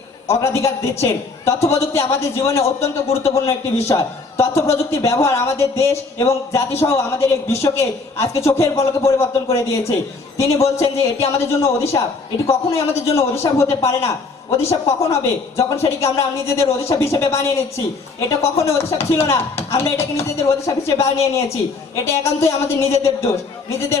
অগ্রাধিকার দিচ্ছেন। তথ্য প্রযুক্তি আমাদের জীবনে অত্যন্ত গুরুত্বপূর্ণ একটি বিষয়। তথ্য প্রযুক্তির ব্যবহার আমাদের দেশ এবং জাতিসহ আমাদের এই বিশ্বকে আজকে চোখের পলকে পরিবর্তন করে দিয়েছে। তিনি বলছেন যে এটি আমাদের জন্য অভিশাপ, এটি কখনোই আমাদের জন্য অভিশাপ হতে পারে না। অধিশাপ কখন হবে? যখন সেটিকে আমরা নিজেদের অধিশাপ হিসেবে বানিয়ে নিচ্ছি। এটা কখনো অধিশাপ ছিল না, আমরা এটাকে নিজেদের অধিশাপ হিসেবে বানিয়ে নিয়েছি। এটা একান্তই আমাদের নিজেদের দোষ। নিজেদের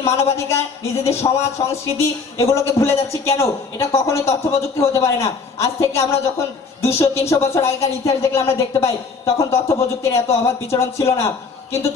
মানবাধিকার, নিজেদের সমাজ সংস্কৃতি এগুলোকে ভুলে যাচ্ছি কেন? এটা কখনোই তথ্য প্রযুক্তি হতে পারে না। আজ থেকে আমরা যখন 200-300 বছর আগেকার ইতিহাস দেখলে আমরা দেখতে পাই তখন তথ্য প্রযুক্তির এত অবাধ বিচরণ ছিল না। কিন্তু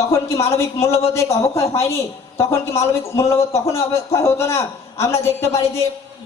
তখন কি মানবিক মূল্যবোধের অবক্ষয় হয়নি? তখন কি মানবিক মূল্যবোধ কখনো অবক্ষয় হতো না? আমরা দেখতে পারি যে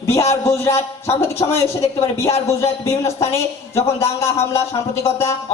বিহার, গুজরাট, সাম্প্রতিক সময় এসে দেখতে পারি বিহার, গুজরাট বিভিন্ন স্থানে যখন দাঙ্গা, হামলা,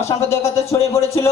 অসাম্প্রদায়িকতা ছড়িয়ে পড়েছিল,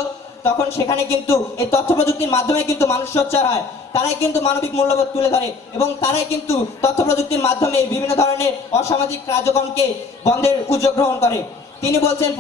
তখন সেখানে কিন্তু এই তথ্য প্রযুক্তির মাধ্যমে কিন্তু মানুষ সোচ্চার হয়। তারাই কিন্তু মানবিক মূল্যবোধ তুলে ধরে এবং তারাই কিন্তু তথ্য প্রযুক্তির মাধ্যমে বিভিন্ন ধরনের অসামাজিক কার্যক্রমকে বন্ধের উদ্যোগ গ্রহণ করে। তিনি বলছেন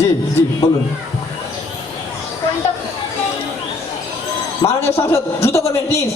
জি জি বলুন। মাননীয় সংসদ দ্রুত করবেন প্লিজ।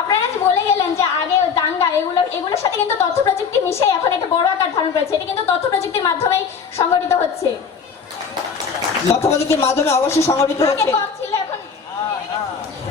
আপনারা যে বলে গেলেন যে আগে দাঙ্গা এগুলোর সাথে কিন্তু তথ্য প্রযুক্তি মিশে এখন একটা বড় আকার ধারণ করেছে। এটা কিন্তু তথ্য প্রযুক্তির মাধ্যমেই সংগঠিত হচ্ছে। তথ্য প্রযুক্তির মাধ্যমে অবশ্যই সংগঠিত আগে হচ্ছে, কম ছিল, এখন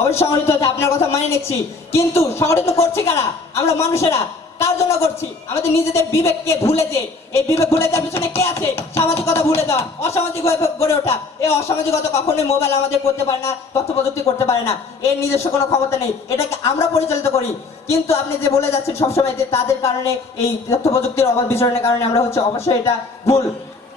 অবশ্যই সংগঠিত হচ্ছে, আপনার কথা মানে নিচ্ছি। কিন্তু সংগঠিত করছে কারা? আমরা মানুষেরা। কার জন্য করছি? আমাদের নিজেদের বিবেককে ভুলে যে, এই বিবেক ভুলে যাওয়ার পিছনে কে আছে? সামাজিকতা ভুলে যাওয়া, অসামাজিক হয়ে গড়ে ওঠা। এই অসামাজিকতা কখনোই মোবাইল আমাদের করতে পারে না, তথ্য প্রযুক্তি করতে পারে না। এর নিজস্ব কোনো ক্ষমতা নেই, এটাকে আমরা পরিচালিত করি। কিন্তু আপনি যে বলে যাচ্ছেন সবসময় যে তাদের কারণে, এই তথ্য প্রযুক্তির অবাধ বিচরণের কারণে আমরা হচ্ছে, অবশ্যই এটা ভুল।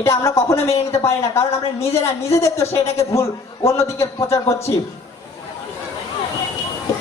এটা আমরা কখনো মেনে নিতে পারি না, কারণ আমরা নিজেদের তো সেটাকে ভুল অন্যদিকে প্রচার করছি।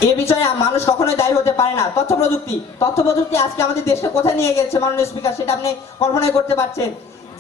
এ বিষয়ে মানুষ কখনোই দায়ী হতে পারে না। তথ্য প্রযুক্তি আজকে আমাদের দেশকে কোথায় নিয়ে গেছে মাননীয় স্পিকার, সেটা আপনি কল্পনাই করতে পারছেন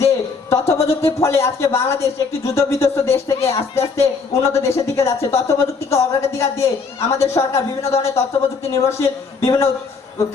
যে তথ্য প্রযুক্তির ফলে আজকে বাংলাদেশ একটি যুদ্ধ বিধ্বস্ত দেশ থেকে আস্তে আস্তে উন্নত দেশের দিকে যাচ্ছে। তথ্য প্রযুক্তিকে অগ্রাধিকার দিয়ে আমাদের সরকার বিভিন্ন ধরনের তথ্য প্রযুক্তি নির্ভরশীল বিভিন্ন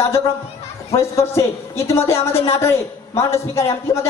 কার্যক্রম প্রয়োগ করছে। ইতিমধ্যে আমাদের নাটোরে, মাননীয় স্পিকার,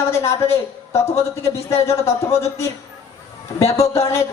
আমাদের নাটোরে তথ্য প্রযুক্তিকে বিস্তারের জন্য তথ্য প্রযুক্তির ব্যাপক ধরনের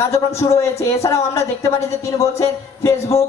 কার্যক্রম শুরু হয়েছে। এছাড়াও আমরা দেখতে পারি যে তিনি বলছেন ফেসবুক,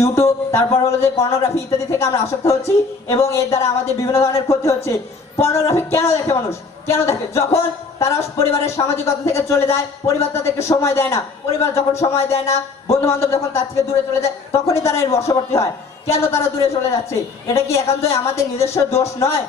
ইউটিউব, তারপর হলো যে পর্নোগ্রাফি ইত্যাদি থেকে আমরা আসক্ত হচ্ছি এবং এর দ্বারা আমাদের বিভিন্ন ধরনের ক্ষতি হচ্ছে। পর্নোগ্রাফি কেন দেখে মানুষ? কেন দেখে? যখন তারা পরিবারের সামাজিকতা থেকে চলে যায়, পরিবার তাদেরকে সময় দেয় না। পরিবার যখন সময় দেয় না, বন্ধু বান্ধব যখন তার থেকে দূরে চলে যায়, তখনই তারা এর বশবর্তী হয়। কেন তারা দূরে চলে যাচ্ছে? এটা কি একান্তই আমাদের নিজস্ব দোষ নয়?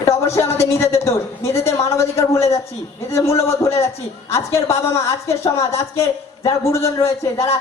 এটা অবশ্যই আমাদের নিজেদের দোষ। নিজেদের মানবাধিকার ভুলে যাচ্ছি, নিজেদের মূল্যবোধ ভুলে যাচ্ছি। আজকের বাবা মা, আজকের সমাজ, আজকের যারা গুরুজন রয়েছে, যারা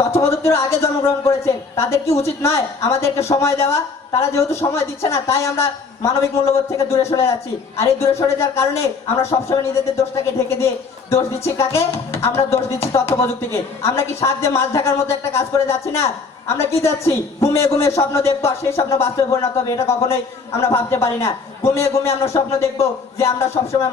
তথ্য প্রযুক্তির আগে জন্মগ্রহণ করেছেন, তাদের কি উচিত নয় আমাদেরকে সময় দেওয়া? তারা যেহেতু সময় দিচ্ছে না, তাই আমরা মানবিক মূল্যবোধ থেকে দূরে সরে যাচ্ছি। আর এই দূরে সরে যাওয়ার কারণে আমরা সবসময় নিজেদের দোষটাকে ঢেকে দিয়ে দোষ দিচ্ছি কাকে? আমরা দোষ দিচ্ছি তথ্য প্রযুক্তিকে। আমরা কি শাক দিয়ে মাছ ঢাকার মধ্যে একটা কাজ করে যাচ্ছি না? আমরা কি যাচ্ছি ঘুমিয়ে ঘুমিয়ে স্বপ্ন দেখবো আর সেই স্বপ্ন বাস্তবে পরিণত হবে, এটা কখনোই আমরা ভাবতে পারি না। ঘুমিয়ে ঘুমিয়ে আমরা স্বপ্ন দেখবো যে আমরা সবসময়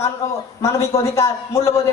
মানবিক অধিকার, মূল্যবোধ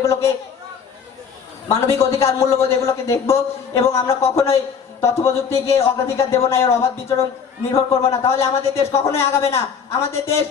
এগুলোকে দেখবো এবং আমরা কখনোই তথ্য প্রযুক্তিকে অগ্রাধিকার দেবো না, এর অবাধ বিচরণ নির্ভর করবো না। তাহলে আমাদের দেশ কখনোই আগাবে না। আমাদের দেশ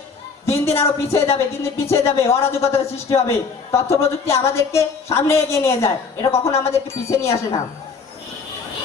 দিন দিন আরো পিছিয়ে যাবে, অরাজকতার সৃষ্টি হবে। তথ্য প্রযুক্তি আমাদেরকে সামনে এগিয়ে নিয়ে যায়, এটা কখনো আমাদেরকে পিছিয়ে নিয়ে আসে না।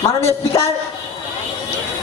মাননীয় স্পিকার,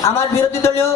আমার বিরোধী দলীয়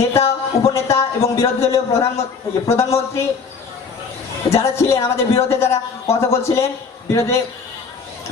নেতা, উপনেতা এবং বিরোধী দলীয় প্রধানমন্ত্রী যারা ছিলেন, আমাদের বিরোধে যারা কথা বলছিলেন, বিরোধে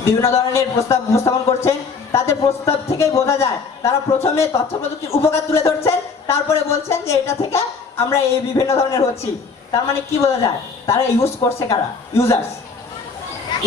বিভিন্ন ধরনের প্রস্তাব উপস্থাপন করছেন, তাদের প্রস্তাব থেকেই বোঝা যায় তারা প্রথমে তথ্য প্রযুক্তির উপকার তুলে ধরছেন, তারপরে বলছেন যে এটা থেকে আমরা এই বিভিন্ন ধরনের হচ্ছি। তার মানে কি বোঝা যায়? তারা ইউজ করছে কারা?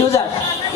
ইউজার।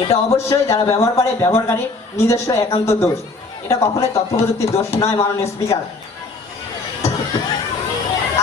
এটা অবশ্যই যারা ব্যবহার করে, ব্যবহারকারীর নিজস্ব একান্ত দোষ। এটা কখনোই তথ্য প্রযুক্তির দোষ নয় মাননীয় স্পিকার।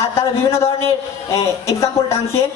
আর তারা বিভিন্ন ধরনের এক্সাম্পল টানছেন,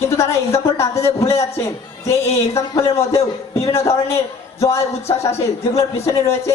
কিন্তু তারা এক্সাম্পল টানতে যে ভুলে যাচ্ছেন যে এই এক্সাম্পলের মধ্যেও বিভিন্ন ধরনের জয় উচ্ছ্বাস আসে, যেগুলোর পিছনে রয়েছে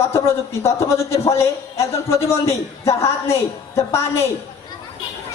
তথ্য প্রযুক্তির ফলে একজন প্রতিবন্ধী, যার হাত নেই, যার পা নেই,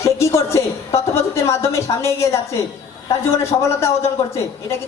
সে কি করছে? তথ্য প্রযুক্তির মাধ্যমে সামনে এগিয়ে যাচ্ছে, তার জীবনে সফলতা অর্জন করছে। এটা কি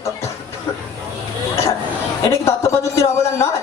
তথ্য প্রযুক্তির অবদান নয়?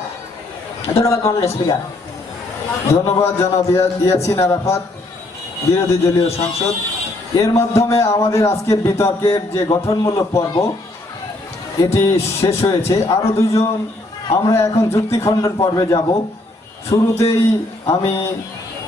ধন্যবাদ মাননীয় স্পিকার। ধন্যবাদ জনাব ইয়াসিন আরাফাত, বিরোধী দলীয় সাংসদ। এর মাধ্যমে আমাদের আজকের বিতর্কের যে গঠনমূলক পর্ব এটি শেষ হয়েছে। আরও দুজন আমরা এখন যুক্তি খণ্ডন পর্বে যাব। শুরুতেই আমি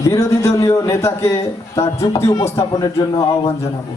বিরোধী দলীয় নেতাকে তার যুক্তি উপস্থাপনের জন্য আহ্বান জানাবো।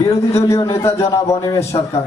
বিরোধী দলীয় নেতা জনাব অনিমেষ সরকার,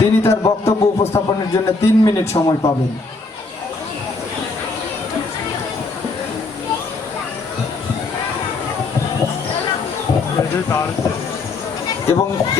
তিনি তার বক্তব্য উপস্থাপনের জন্য 3 মিনিট সময় পাবেন।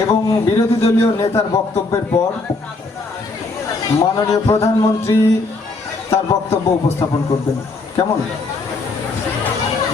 এবং বিরোধী দলীয় নেতার বক্তব্যের পর মাননীয় প্রধানমন্ত্রী তার বক্তব্য উপস্থাপন করবেন। কেমন?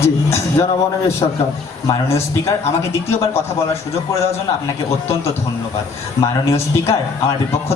জি, জনাব অনিমেষ সরকার। মাননীয় স্পিকার, আমাকে দ্বিতীয়বার কথা বলার সুযোগ করে দেওয়ার জন্য আপনাকে অত্যন্ত ধন্যবাদ। মাননীয় স্পিকার, আমার বিপক্ষ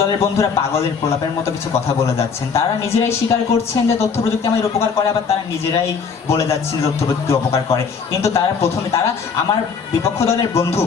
দলের বন্ধুরা পাগলের প্রলাপের মতো কিছু কথা বলে যাচ্ছেন। তারা নিজেরাই স্বীকার করছেন যে তথ্য প্রযুক্তি আমাদের উপকার করে, আবার তারা নিজেরাই বলে যাচ্ছেন তথ্য প্রযুক্তি উপকার করে। কিন্তু তারা আমার বিপক্ষ দলের বন্ধু,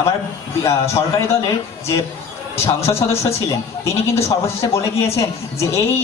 আমার সরকারি দলের যে সংসদ সদস্য ছিলেন, তিনি কিন্তু সর্বশেষে বলে গিয়েছেন যে এই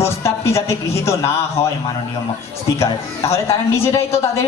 প্রস্তাবটি যাতে গৃহীত না হয় মাননীয় স্পিকার। তাহলে তারা নিজেরাই তো তাদের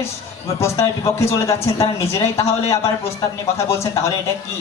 প্রস্তাবের বিপক্ষে চলে যাচ্ছেন, তারা নিজেরাই তাহলে আবার প্রস্তাব নিয়ে কথা বলছেন। তাহলে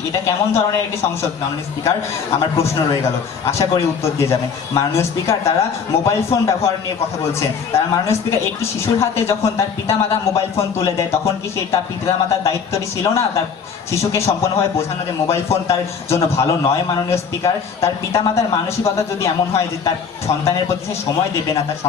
এটা কেমন ধরনের একটি সংসদ মাননীয় স্পিকার? আমার প্রশ্ন রয়ে গেল, আশা করি উত্তর দিয়ে যাবেন। মাননীয় স্পিকার, তারা মোবাইল ফোন ব্যবহার নিয়ে কথা বলছেন। তারা মাননীয় স্পিকার, একটি শিশুর হাতে যখন তার পিতামাতা মোবাইল ফোন তুলে দেয়, তখন কি সেই তার পিতামাতার দায়িত্বটি ছিল না তার শিশুকে সম্পূর্ণভাবে বোঝানো যে মোবাইল ফোন তার জন্য ভালো নয়? মাননীয় স্পিকার, তার পিতামাতার মানসিকতা যদি এমন হয় যে তার সন্তানের প্রতি সে সময় দেবে না, তার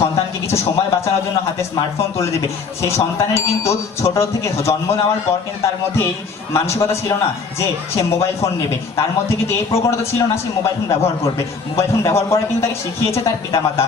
সন্তানকে কিছু সময় বাঁচানোর জন্য হাতে স্মার্টফোন তুলে দেবে, সেই সন্তানের কিন্তু ছোট থেকে জন্ম নেওয়ার পর কিন্তু তার মধ্যে এই মানসিকতা ছিল না যে সে মোবাইল ফোন নেবে, তার মধ্যে কিন্তু এই প্রবণতা ছিল না সে মোবাইল ফোন ব্যবহার করবে। মোবাইল ফোন ব্যবহার করা কিন্তু তাকে শিখিয়েছে তার পিতামাতা।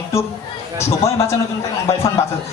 একটু সময় বাঁচানোর জন্য তাকে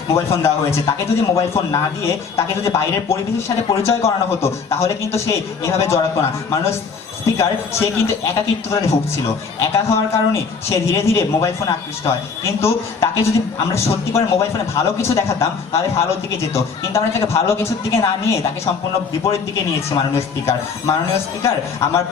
মোবাইল ফোন দেওয়া হয়েছে। তাকে যদি মোবাইল ফোন না দিয়ে তাকে যদি বাইরের পরিবেশের সাথে পরিচয় করানো হতো, তাহলে কিন্তু সে এভাবে জড়াতো না। মাননীয় স্পিকার, সে কিন্তু একাকিত্বতায় ভুগছিল। একা হওয়ার কারণে সে ধীরে ধীরে মোবাইল ফোনে আকৃষ্ট হয়। কিন্তু তাকে যদি আমরা সত্যি করে মোবাইল ফোনে ভালো কিছু দেখাতাম, তাহলে ভালোর দিকে যেত। কিন্তু আমরা তাকে ভালো কিছুর দিকে না নিয়ে তাকে সম্পূর্ণ বিপরীত দিকে নিয়েছি মাননীয় স্পিকার। মাননীয় স্পিকার, আমার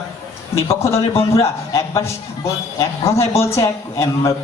বিপক্ষ দলের বন্ধুরা এক কথায় বলছে,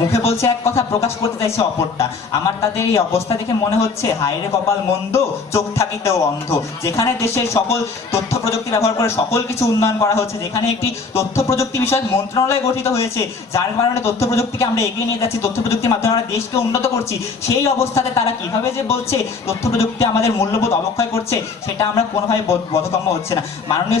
মুখে বলছে এক কথা, প্রকাশ করতে চাইছে অপরটা। আমার তাদের এই অবস্থা দেখে মনে হচ্ছে হায়রে কপাল মন্দ, চোখ থাকিতেও অন্ধ। যেখানে দেশের সকল তথ্য প্রযুক্তি ব্যবহার করে সকল কিছু উন্নয়ন করা হচ্ছে, যেখানে একটি তথ্য প্রযুক্তি বিষয়ক মন্ত্রণালয় গঠিত হয়েছে, যার কারণে তথ্য প্রযুক্তিকে আমরা এগিয়ে নিয়ে যাচ্ছি, তথ্য প্রযুক্তির মাধ্যমে আমরা দেশকে উন্নত করছি, সেই অবস্থাতে তারা কিভাবে যে বলছে তথ্য প্রযুক্তি আমাদের মূল্যবোধ অবক্ষয় করছে, সেটা আমরা কোনোভাবে বোধগম্য হচ্ছে না। মাননীয়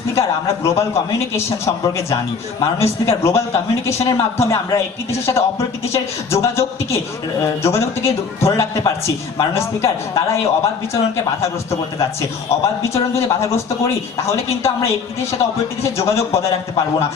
স্পিকার, আমরা গ্লোবাল কমিউনিকেশন সম্পর্কে জানি। মাননীয় স্পিকার, গ্লোবাল কমিউনিকেশনের মাধ্যমে আমরা একটি দেশের সাথে অপর একটি দেশের যোগাযোগটিকে ধরে রাখতে পারছি। মাননীয় স্পিকার, তারা এই অবাধ বিচরণকে বাধাগ্রস্ত করতে যাচ্ছে। অবাধ বিচরণ যদি বাধাগ্রস্ত করি, তাহলে কিন্তু আমরা একটি দেশের সাথে অপর একটি দেশের যোগাযোগ বজায় রাখতে পারবো না,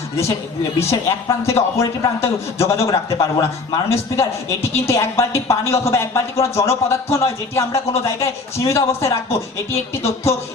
বিশ্বের এক প্রান্ত থেকে অপর একটি প্রান্তে যোগাযোগ রাখতে পারবো না। মাননীয় স্পিকার, এটি কিন্তু এক বালতি পানি অথবা এক বালতি কোনো জড় পদার্থ নয় যেটি আমরা কোনো জায়গায় সীমিত অবস্থায় রাখবো। এটি একটি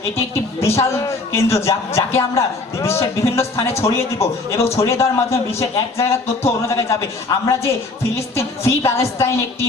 এটি একটি বিশাল কেন্দ্র, যাকে আমরা বিশ্বের বিভিন্ন স্থানে ছড়িয়ে দিব, এবং ছড়িয়ে দেওয়ার মাধ্যমে বিশ্বের এক জায়গার তথ্য অন্য জায়গায় যাবে। আমরা যে ফিলিস্তিন ফ্রি প্যালেস্টাইন একটি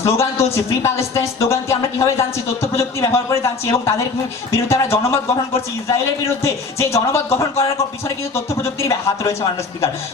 স্লোগান তুলছি, ফ্রি প্যালেস্টাইন স্লোগানটি আমরা কিভাবে জানছি? তথ্য প্রযুক্তি ব্যবহার করে জানছি, এবং তাদের বিরুদ্ধে আমরা জনমত গঠন করছি। ইসরায়েলের বিরুদ্ধে যে জনমত গঠন করার পিছনে কিন্তু তথ্য প্রযুক্তির হাত রয়েছে।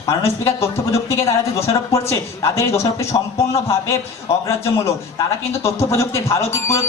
মাননীয় স্পিকার, তথ্য প্রযুক্তিকে তারা যে দোষারোপ করছে, তাদের এই দোষারোপটি সম্পূর্ণভাবে অগ্রাহ্যমূলক। তারা কিন্তু তথ্য প্রযুক্তির ভালো দিকগুলো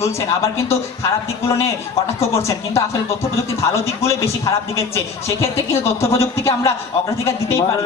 তুলছেন, আবার কিন্তু খারাপ দিকগুলো নিয়ে কটাক্ষ করছেন। কিন্তু আসলে তথ্য প্রযুক্তির ভালো দিকগুলোই বেশি খারাপ দিকের চেয়ে। সেক্ষেত্রে কিন্তু তথ্য প্রযুক্তিকে আমরা অগ্রাধিকার দিতেই পারি।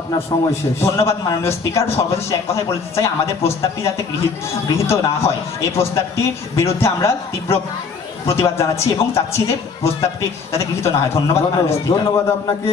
আপনার সময় শেষ। ধন্যবাদ মাননীয় স্পিকার। সর্বশেষে এক কথাই বলতে চাই, আমাদের প্রস্তাবটি যাতে গৃহীত না হয়, এই প্রস্তাবটির বিরুদ্ধে আমরা তীব্র প্রতিবাদ জানাচ্ছি এবং চাচ্ছি যে প্রস্তাবটি যাতে গৃহীত না হয়। ধন্যবাদ আপনাকে।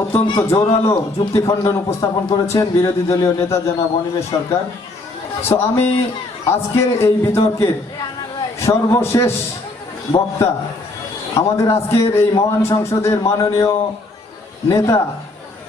অত্যন্ত জোরালো যুক্তি খণ্ডন উপস্থাপন করেছেন বিরোধী দলীয় নেতা জনাব অনিমেষ সরকার। আমি আজকের এই বিতর্কের সর্বশেষ বক্তা, আমাদের আজকের এই মহান সংসদের মাননীয় নেতা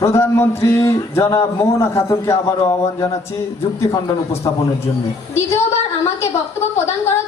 প্রধানমন্ত্রী জনাব মোহনা খাতুনকে আবারও আহ্বান জানাচ্ছি যুক্তি খণ্ডন উপস্থাপনের জন্য। দ্বিতীয়বার আমাকে বক্তব্য প্রদান করার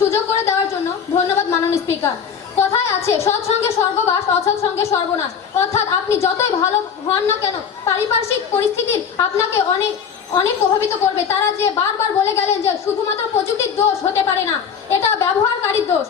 সুযোগ করে দেওয়ার জন্য ধন্যবাদ মাননীয় স্পিকার। কথায় আছে, সৎসঙ্গে স্বর্গবাস, অসৎ সঙ্গে সর্বনাশ। অর্থাৎ আপনি যতই ভালো হন না কেন, পারিপার্শ্বিক পরিস্থিতি আপনাকে অনেক প্রভাবিত করবে। তারা যে বারবার বলে গেলেন যে শুধুমাত্র প্রযুক্তির দোষ হতে পারে না, এটা ব্যবহারকারীর দোষ।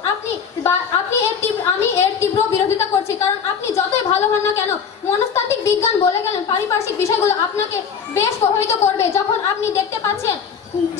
আমি এর তীব্র বিরোধিতা করছি, কারণ আপনি যতই ভালো হন না কেন, মনস্তাত্ত্বিক বিজ্ঞান বলে গেলেন পারিপার্শ্বিক বিষয়গুলো আপনাকে বেশ প্রভাবিত করবে। যখন আপনি দেখতে পাচ্ছেন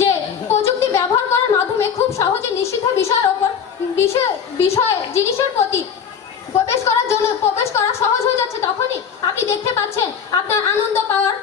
যে প্রযুক্তি ব্যবহার করার মাধ্যমে খুব সহজে নিষিদ্ধ বিষয়ের ওপর জিনিসের প্রতি প্রবেশ করা সহজ হয়ে যাচ্ছে, তখনই আপনি দেখতে পাচ্ছেন আপনার আনন্দ পাওয়ার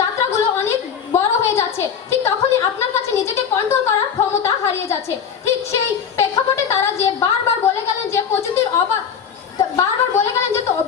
যাত্রাগুলো অনেক বড় হয়ে যাচ্ছে। ঠিক তখনই আপনার কাছে নিজেকে কন্ট্রোল করার ক্ষমতা হারিয়ে যাচ্ছে। ঠিক সেই প্রেক্ষাপটে তারা যে বারবার বলে গেলেন যে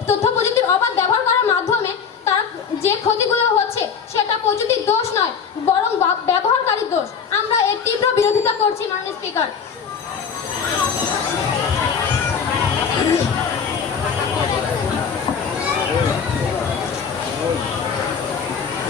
তথ্য প্রযুক্তির অবাধ ব্যবহার করার মাধ্যমে তার যে ক্ষতিগুলো হচ্ছে সেটা প্রযুক্তির দোষ নয়, বরং ব্যবহারকারীর দোষ। আমরা এর তীব্র বিরোধিতা করছি মাননীয় স্পিকার।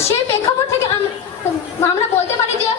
সেই প্রেক্ষাপট থেকে আমরা বলতে পারি যে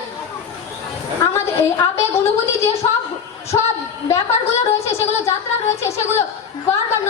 আমাদের এই আবেগ অনুভূতি যে সব ব্যাপারগুলো রয়েছে, সেগুলো যাত্রা রয়েছে, সেগুলো বারবার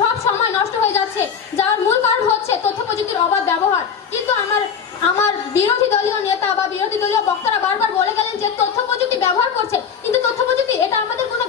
সব সময় নষ্ট হয়ে যাচ্ছে, যার মূল কারণ হচ্ছে তথ্য প্রযুক্তির অবাধ ব্যবহার। কিন্তু আমার বিরোধী দলীয় নেতা বা বিরোধী দলীয় বক্তারা বারবার বলে গেলেন যে তথ্য প্রযুক্তি ব্যবহার করছে, কিন্তু তথ্য প্রযুক্তি এটা আমাদের কোনো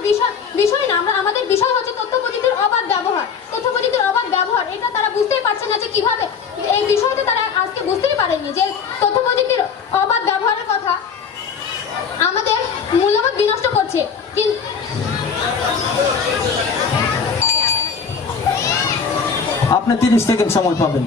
বিষয় না। আমাদের বিষয় হচ্ছে তথ্য প্রযুক্তির অবাধ ব্যবহার। তথ্য প্রযুক্তির অবাধ ব্যবহার এটা তারা বুঝতেই পারছে না যে কিভাবে, এই বিষয়টা তারা আজকে বুঝতেই পারেনি যে তথ্য প্রযুক্তির অবাধ ব্যবহারের কথা আমাদের মূল্যবোধ বিনষ্ট করছে। আপনি 30 সেকেন্ড সময় পাবেন।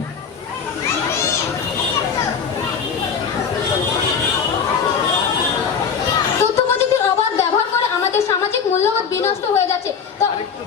তথ্য প্রযুক্তির অবাধ ব্যবহার করে আমাদের সামাজিক মূল্যবোধ বিনষ্ট হয়ে যাচ্ছে। তো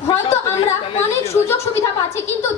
হয়তো আমরা অনেক সুযোগ সুবিধা পাচ্ছি, কিন্তু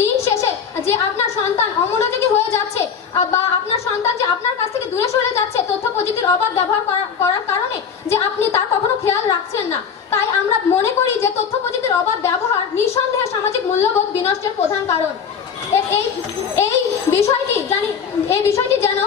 দিন শেষে যে আপনার সন্তান অমনোযোগী হয়ে যাচ্ছে বা আপনার সন্তান যে আপনার কাছ থেকে দূরে সরে যাচ্ছে তথ্য প্রযুক্তির অবাধ ব্যবহার করার কারণে, যে আপনি তার কখনো খেয়াল রাখছেন না। তাই আমরা মনে করি যে তথ্য প্রযুক্তির অবাধ ব্যবহার নিঃসন্দেহে সামাজিক মূল্যবোধ বিনষ্টের প্রধান কারণ। এই বিষয়টি যেন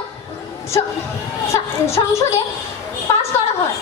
সংসদে পাস করা হয়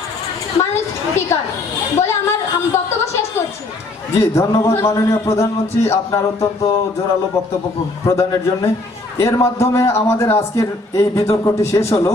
মাননীয় স্পিকার বলে আমার বক্তব্য শেষ করছি। জি, ধন্যবাদ মাননীয় প্রধানমন্ত্রী আপনার অত্যন্ত জোরালো বক্তব্য প্রদানের জন্য। এর মাধ্যমে আমাদের আজকের এই বিতর্কটি শেষ হলো।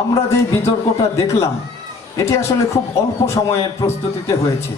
আমরা যে বিতর্কটা দেখলাম এটি আসলে খুব অল্প সময়ের প্রস্তুতিতে হয়েছে।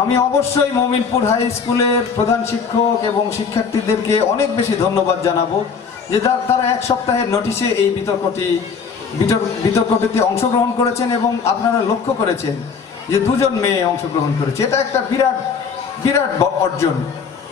আমি অবশ্যই মমিনপুর হাই স্কুলের প্রধান শিক্ষক এবং শিক্ষার্থীদেরকে অনেক বেশি ধন্যবাদ জানাবো যে তারা এক সপ্তাহের নোটিশে এই বিতর্কটিতে অংশগ্রহণ করেছেন এবং আপনারা লক্ষ্য করেছেন যে 2জন মেয়ে অংশগ্রহণ করেছে। এটা একটা বিরাট অর্জন।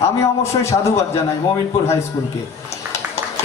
আমি অবশ্যই সাধুবাদ জানাই মমিনপুর হাই স্কুলকে।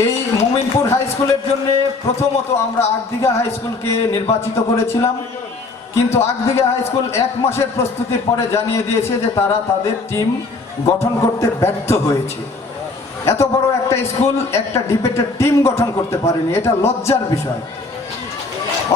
এই মমিনপুর হাই স্কুলের জন্য প্রথমত আমরা আগদিঘা হাই স্কুলকে নির্বাচিত করেছিলাম, কিন্তু আগদিঘা হাই স্কুল 1 মাসের প্রস্তুতির পরে জানিয়ে দিয়েছে যে তারা তাদের টিম গঠন করতে ব্যর্থ হয়েছে। এত বড় একটা স্কুল একটা ডিবেটের টিম গঠন করতে পারেনি, এটা লজ্জার বিষয়।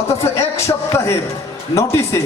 অথচ 1 সপ্তাহের নোটিশে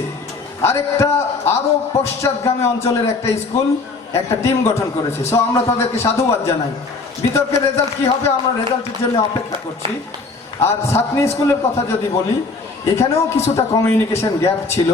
আরেকটা আরো পশ্চাৎগামী অঞ্চলের একটা স্কুল একটা টিম গঠন করেছে। সো আমরা তাদেরকে সাধুবাদ জানাই। বিতর্কের রেজাল্ট কি হবে আমরা রেজাল্টের জন্য অপেক্ষা করছি। আর ছাত্রী স্কুলের কথা যদি বলি, এখানেও কিছুটা কমিউনিকেশন গ্যাপ ছিল,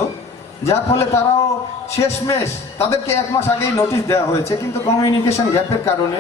যার ফলে তারাও শেষমেশ তাদেরকে 1 মাস আগেই নোটিশ দেওয়া হয়েছে, কিন্তু কমিউনিকেশন গ্যাপের কারণে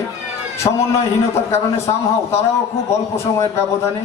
সমন্বয়হীনতার কারণে সামহাও তারাও খুব অল্প সময়ের ব্যবধানে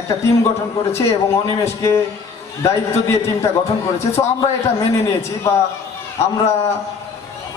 একটা টিম গঠন করেছে এবং অনিমেষকে দায়িত্ব দিয়ে টিমটা গঠন করেছে। সো আমরা এটা মেনে নিয়েছি বা আমরা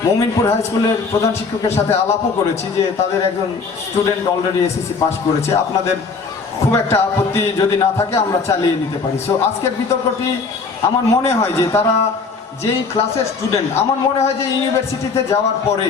মমিনপুর হাই স্কুলের প্রধান শিক্ষকের সাথে আলাপও করেছি যে তাদের একজন স্টুডেন্ট অলরেডি এসএসসি পাস করেছে, আপনাদের খুব একটা আপত্তি যদি না থাকে আমরা চালিয়ে নিতে পারি। সো আজকের বিতর্কটি আমার মনে হয় যে তারা যেই ক্লাসের স্টুডেন্ট, আমার মনে হয় যে ইউনিভার্সিটিতে যাওয়ার পরে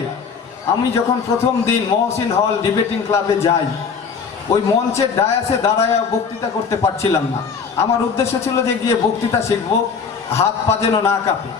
আমি যখন প্রথম দিন মহসিন হল ডিবেটিং ক্লাবে যাই, ওই মঞ্চের ডায়াসে দাঁড়ায় বক্তৃতা করতে পারছিলাম না। আমার উদ্দেশ্য ছিল যে গিয়ে বক্তৃতা শিখবো, হাত পা যেন না কাঁপে,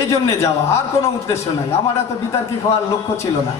এই জন্যে যাওয়া, আর কোনো উদ্দেশ্য নাই। আমার এত বিতর্কিক হওয়ার লক্ষ্য ছিল না।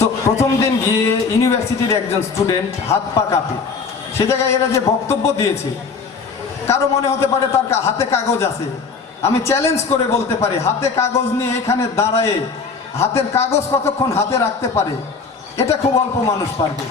তো প্রথম দিন গিয়ে ইউনিভার্সিটির একজন স্টুডেন্ট হাত পা কাঁপে, সে জায়গায় এরা যে বক্তব্য দিয়েছে, কারো মনে হতে পারে তার হাতে কাগজ আছে। আমি চ্যালেঞ্জ করে বলতে পারি হাতে কাগজ নিয়ে এখানে দাঁড়ায় হাতের কাগজ কতক্ষণ হাতে রাখতে পারে এটা খুব অল্প মানুষ পারবে।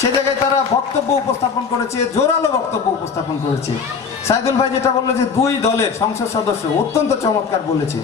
সে জায়গায় তারা বক্তব্য উপস্থাপন করেছে, জোরালো বক্তব্য উপস্থাপন করেছে। সাইদুল ভাই যেটা বললো যে 2 দলের সংসদ সদস্য অত্যন্ত চমৎকার বলেছে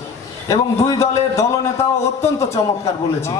এবং 2 দলের দলনেতাও অত্যন্ত চমৎকার বলেছে।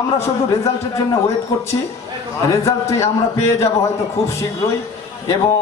আমরা শুধু রেজাল্টের জন্য ওয়েট করছি, রেজাল্টটি আমরা পেয়ে যাব হয়তো খুব শীঘ্রই। এবং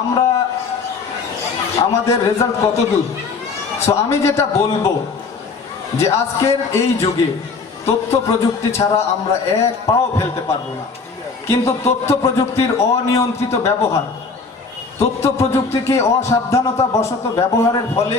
আমরা আমাদের রেজাল্ট কত দূর, সো আমি যেটা বলবো যে আজকের এই যুগে তথ্য প্রযুক্তি ছাড়া আমরা এক পাও ফেলতে পারবো না, কিন্তু তথ্য প্রযুক্তির অনিয়ন্ত্রিত ব্যবহার, তথ্য প্রযুক্তিকে অসাবধানতা বশত ব্যবহারের ফলে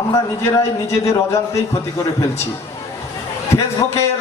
আমরা নিজেরাই নিজেদের অজান্তেই ক্ষতি করে ফেলছি। ফেসবুকের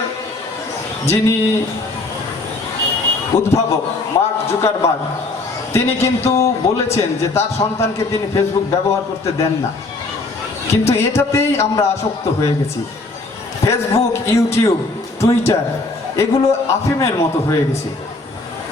যিনি উদ্ভাবক মার্ক জুকারবার্গ, তিনি কিন্তু বলেছেন যে তার সন্তানকে তিনি ফেসবুক ব্যবহার করতে দেন না, কিন্তু এটাতেই আমরা আসক্ত হয়ে গেছি। ফেসবুক, ইউটিউব, টুইটার এগুলো আফিমের মতো হয়ে গেছে।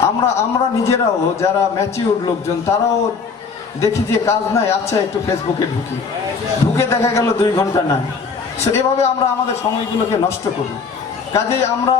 আমরা নিজেরাও যারা ম্যাচিউর লোকজন তারাও দেখি যে কাজ নাই, আচ্ছা একটু ফেসবুকে ঢুকে দেখা গেল 2 ঘন্টা নাই। সো এভাবে আমরা আমাদের সময়গুলোকে নষ্ট করি। কাজেই আমরা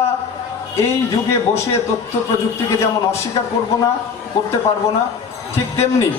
এই যুগে বসে তথ্য প্রযুক্তিকে যেমন অস্বীকার করতে পারবো না, ঠিক তেমনি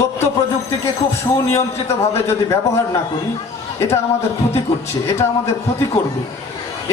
তথ্য প্রযুক্তিকে খুব সুনিয়ন্ত্রিতভাবে যদি ব্যবহার না করি, এটা আমাদের ক্ষতি করছে, এটা আমাদের ক্ষতি করবে,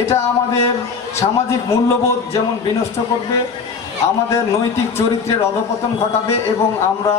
এটা আমাদের সামাজিক মূল্যবোধ যেমন বিনষ্ট করবে, আমাদের নৈতিক চরিত্রের অধপতন ঘটাবে এবং আমরা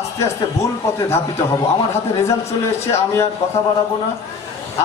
আস্তে আস্তে ভুল পথে ধাপিত হব। আমার হাতে রেজাল্ট চলে এসেছে, আমি আর কথা বাড়াবো না,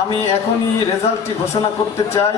আমি এখনই রেজাল্টটি ঘোষণা করতে চাই।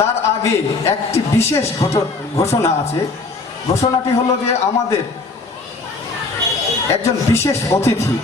তার আগে একটি বিশেষ ঘোষণা আছে। ঘোষণাটি হলো যে আমাদের একজন বিশেষ অতিথি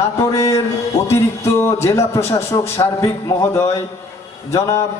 নাটোরের অতিরিক্ত জেলা প্রশাসক সার্বিক মহোদয় জনাব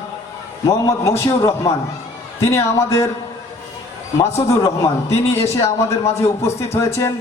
মোহাম্মদ মশিউর রহমান, তিনি আমাদের মাসুদুর রহমান, তিনি এসে আমাদের মাঝে উপস্থিত হয়েছেন।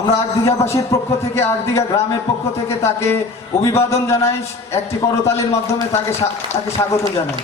আমরা আগদিঘাবাসীর পক্ষ থেকে, আগদিঘা গ্রামের পক্ষ থেকে তাকে অভিবাদন জানাই, একটি করতালির মাধ্যমে তাকে স্বাগত জানাই।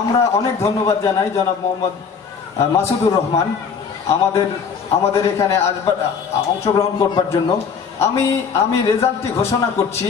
আমরা অনেক ধন্যবাদ জানাই জনাব মোহাম্মদ মাসুদুর রহমান আমাদের এখানে অংশগ্রহণ করবার জন্য। আমি রেজাল্টটি ঘোষণা করছি,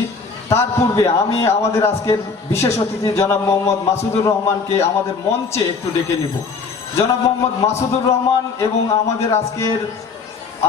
তার পূর্বে আমি আমাদের আজকের বিশেষ অতিথি জনাব মোহাম্মদ মাসুদুর রহমানকে আমাদের মঞ্চে একটু ডেকে নিব। জনাব মোহাম্মদ মাসুদুর রহমান এবং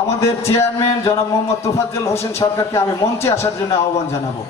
আমাদের চেয়ারম্যান জনাব মোহাম্মদ তোফাজ্জল হোসেন সরকারকে আমি মঞ্চে আসার জন্য আহ্বান জানাবো।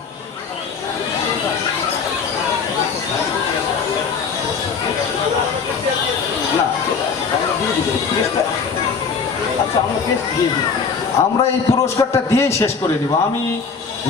আমরা এই পুরস্কারটা দিয়েই শেষ করে দিব। আমি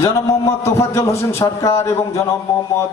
জনাব মোহাম্মদ তোফাজ্জল হোসেন সরকার এবং জনাব মোহাম্মদ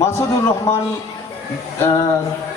মাসুদুর রহমান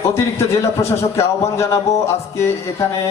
অতিরিক্ত জেলা প্রশাসককে আহ্বান জানাবো আজকে এখানে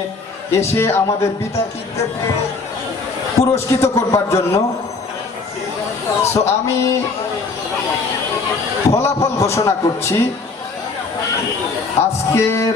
এসে আমাদের বিতার্কিকদেরকে পুরস্কৃত করবার জন্য। সো আমি ফলাফল ঘোষণা করছি। আজকের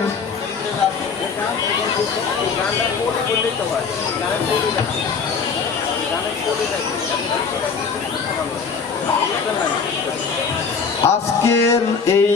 এই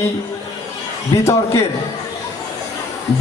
বিতর্কের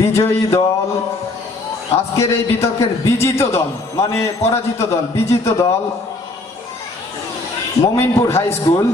বিজয়ী দল, আজকের এই বিতর্কের বিজিত দল মানে পরাজিত দল, বিজিত দল মমিনপুর হাই স্কুল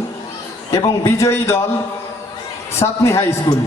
এবং বিজয়ী দল সাতনি হাই স্কুল।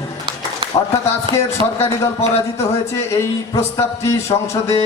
অর্থাৎ আজকের সরকারি দল পরাজিত হয়েছে, এই প্রস্তাবটি সংসদে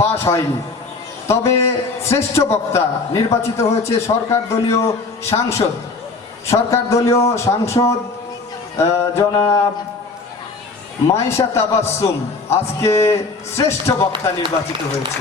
পাশ হয়নি। তবে শ্রেষ্ঠ বক্তা নির্বাচিত হয়েছে সরকার দলীয় সাংসদ জনাব মাইশা তাবাসসুম আজকে শ্রেষ্ঠ বক্তা নির্বাচিত হয়েছে।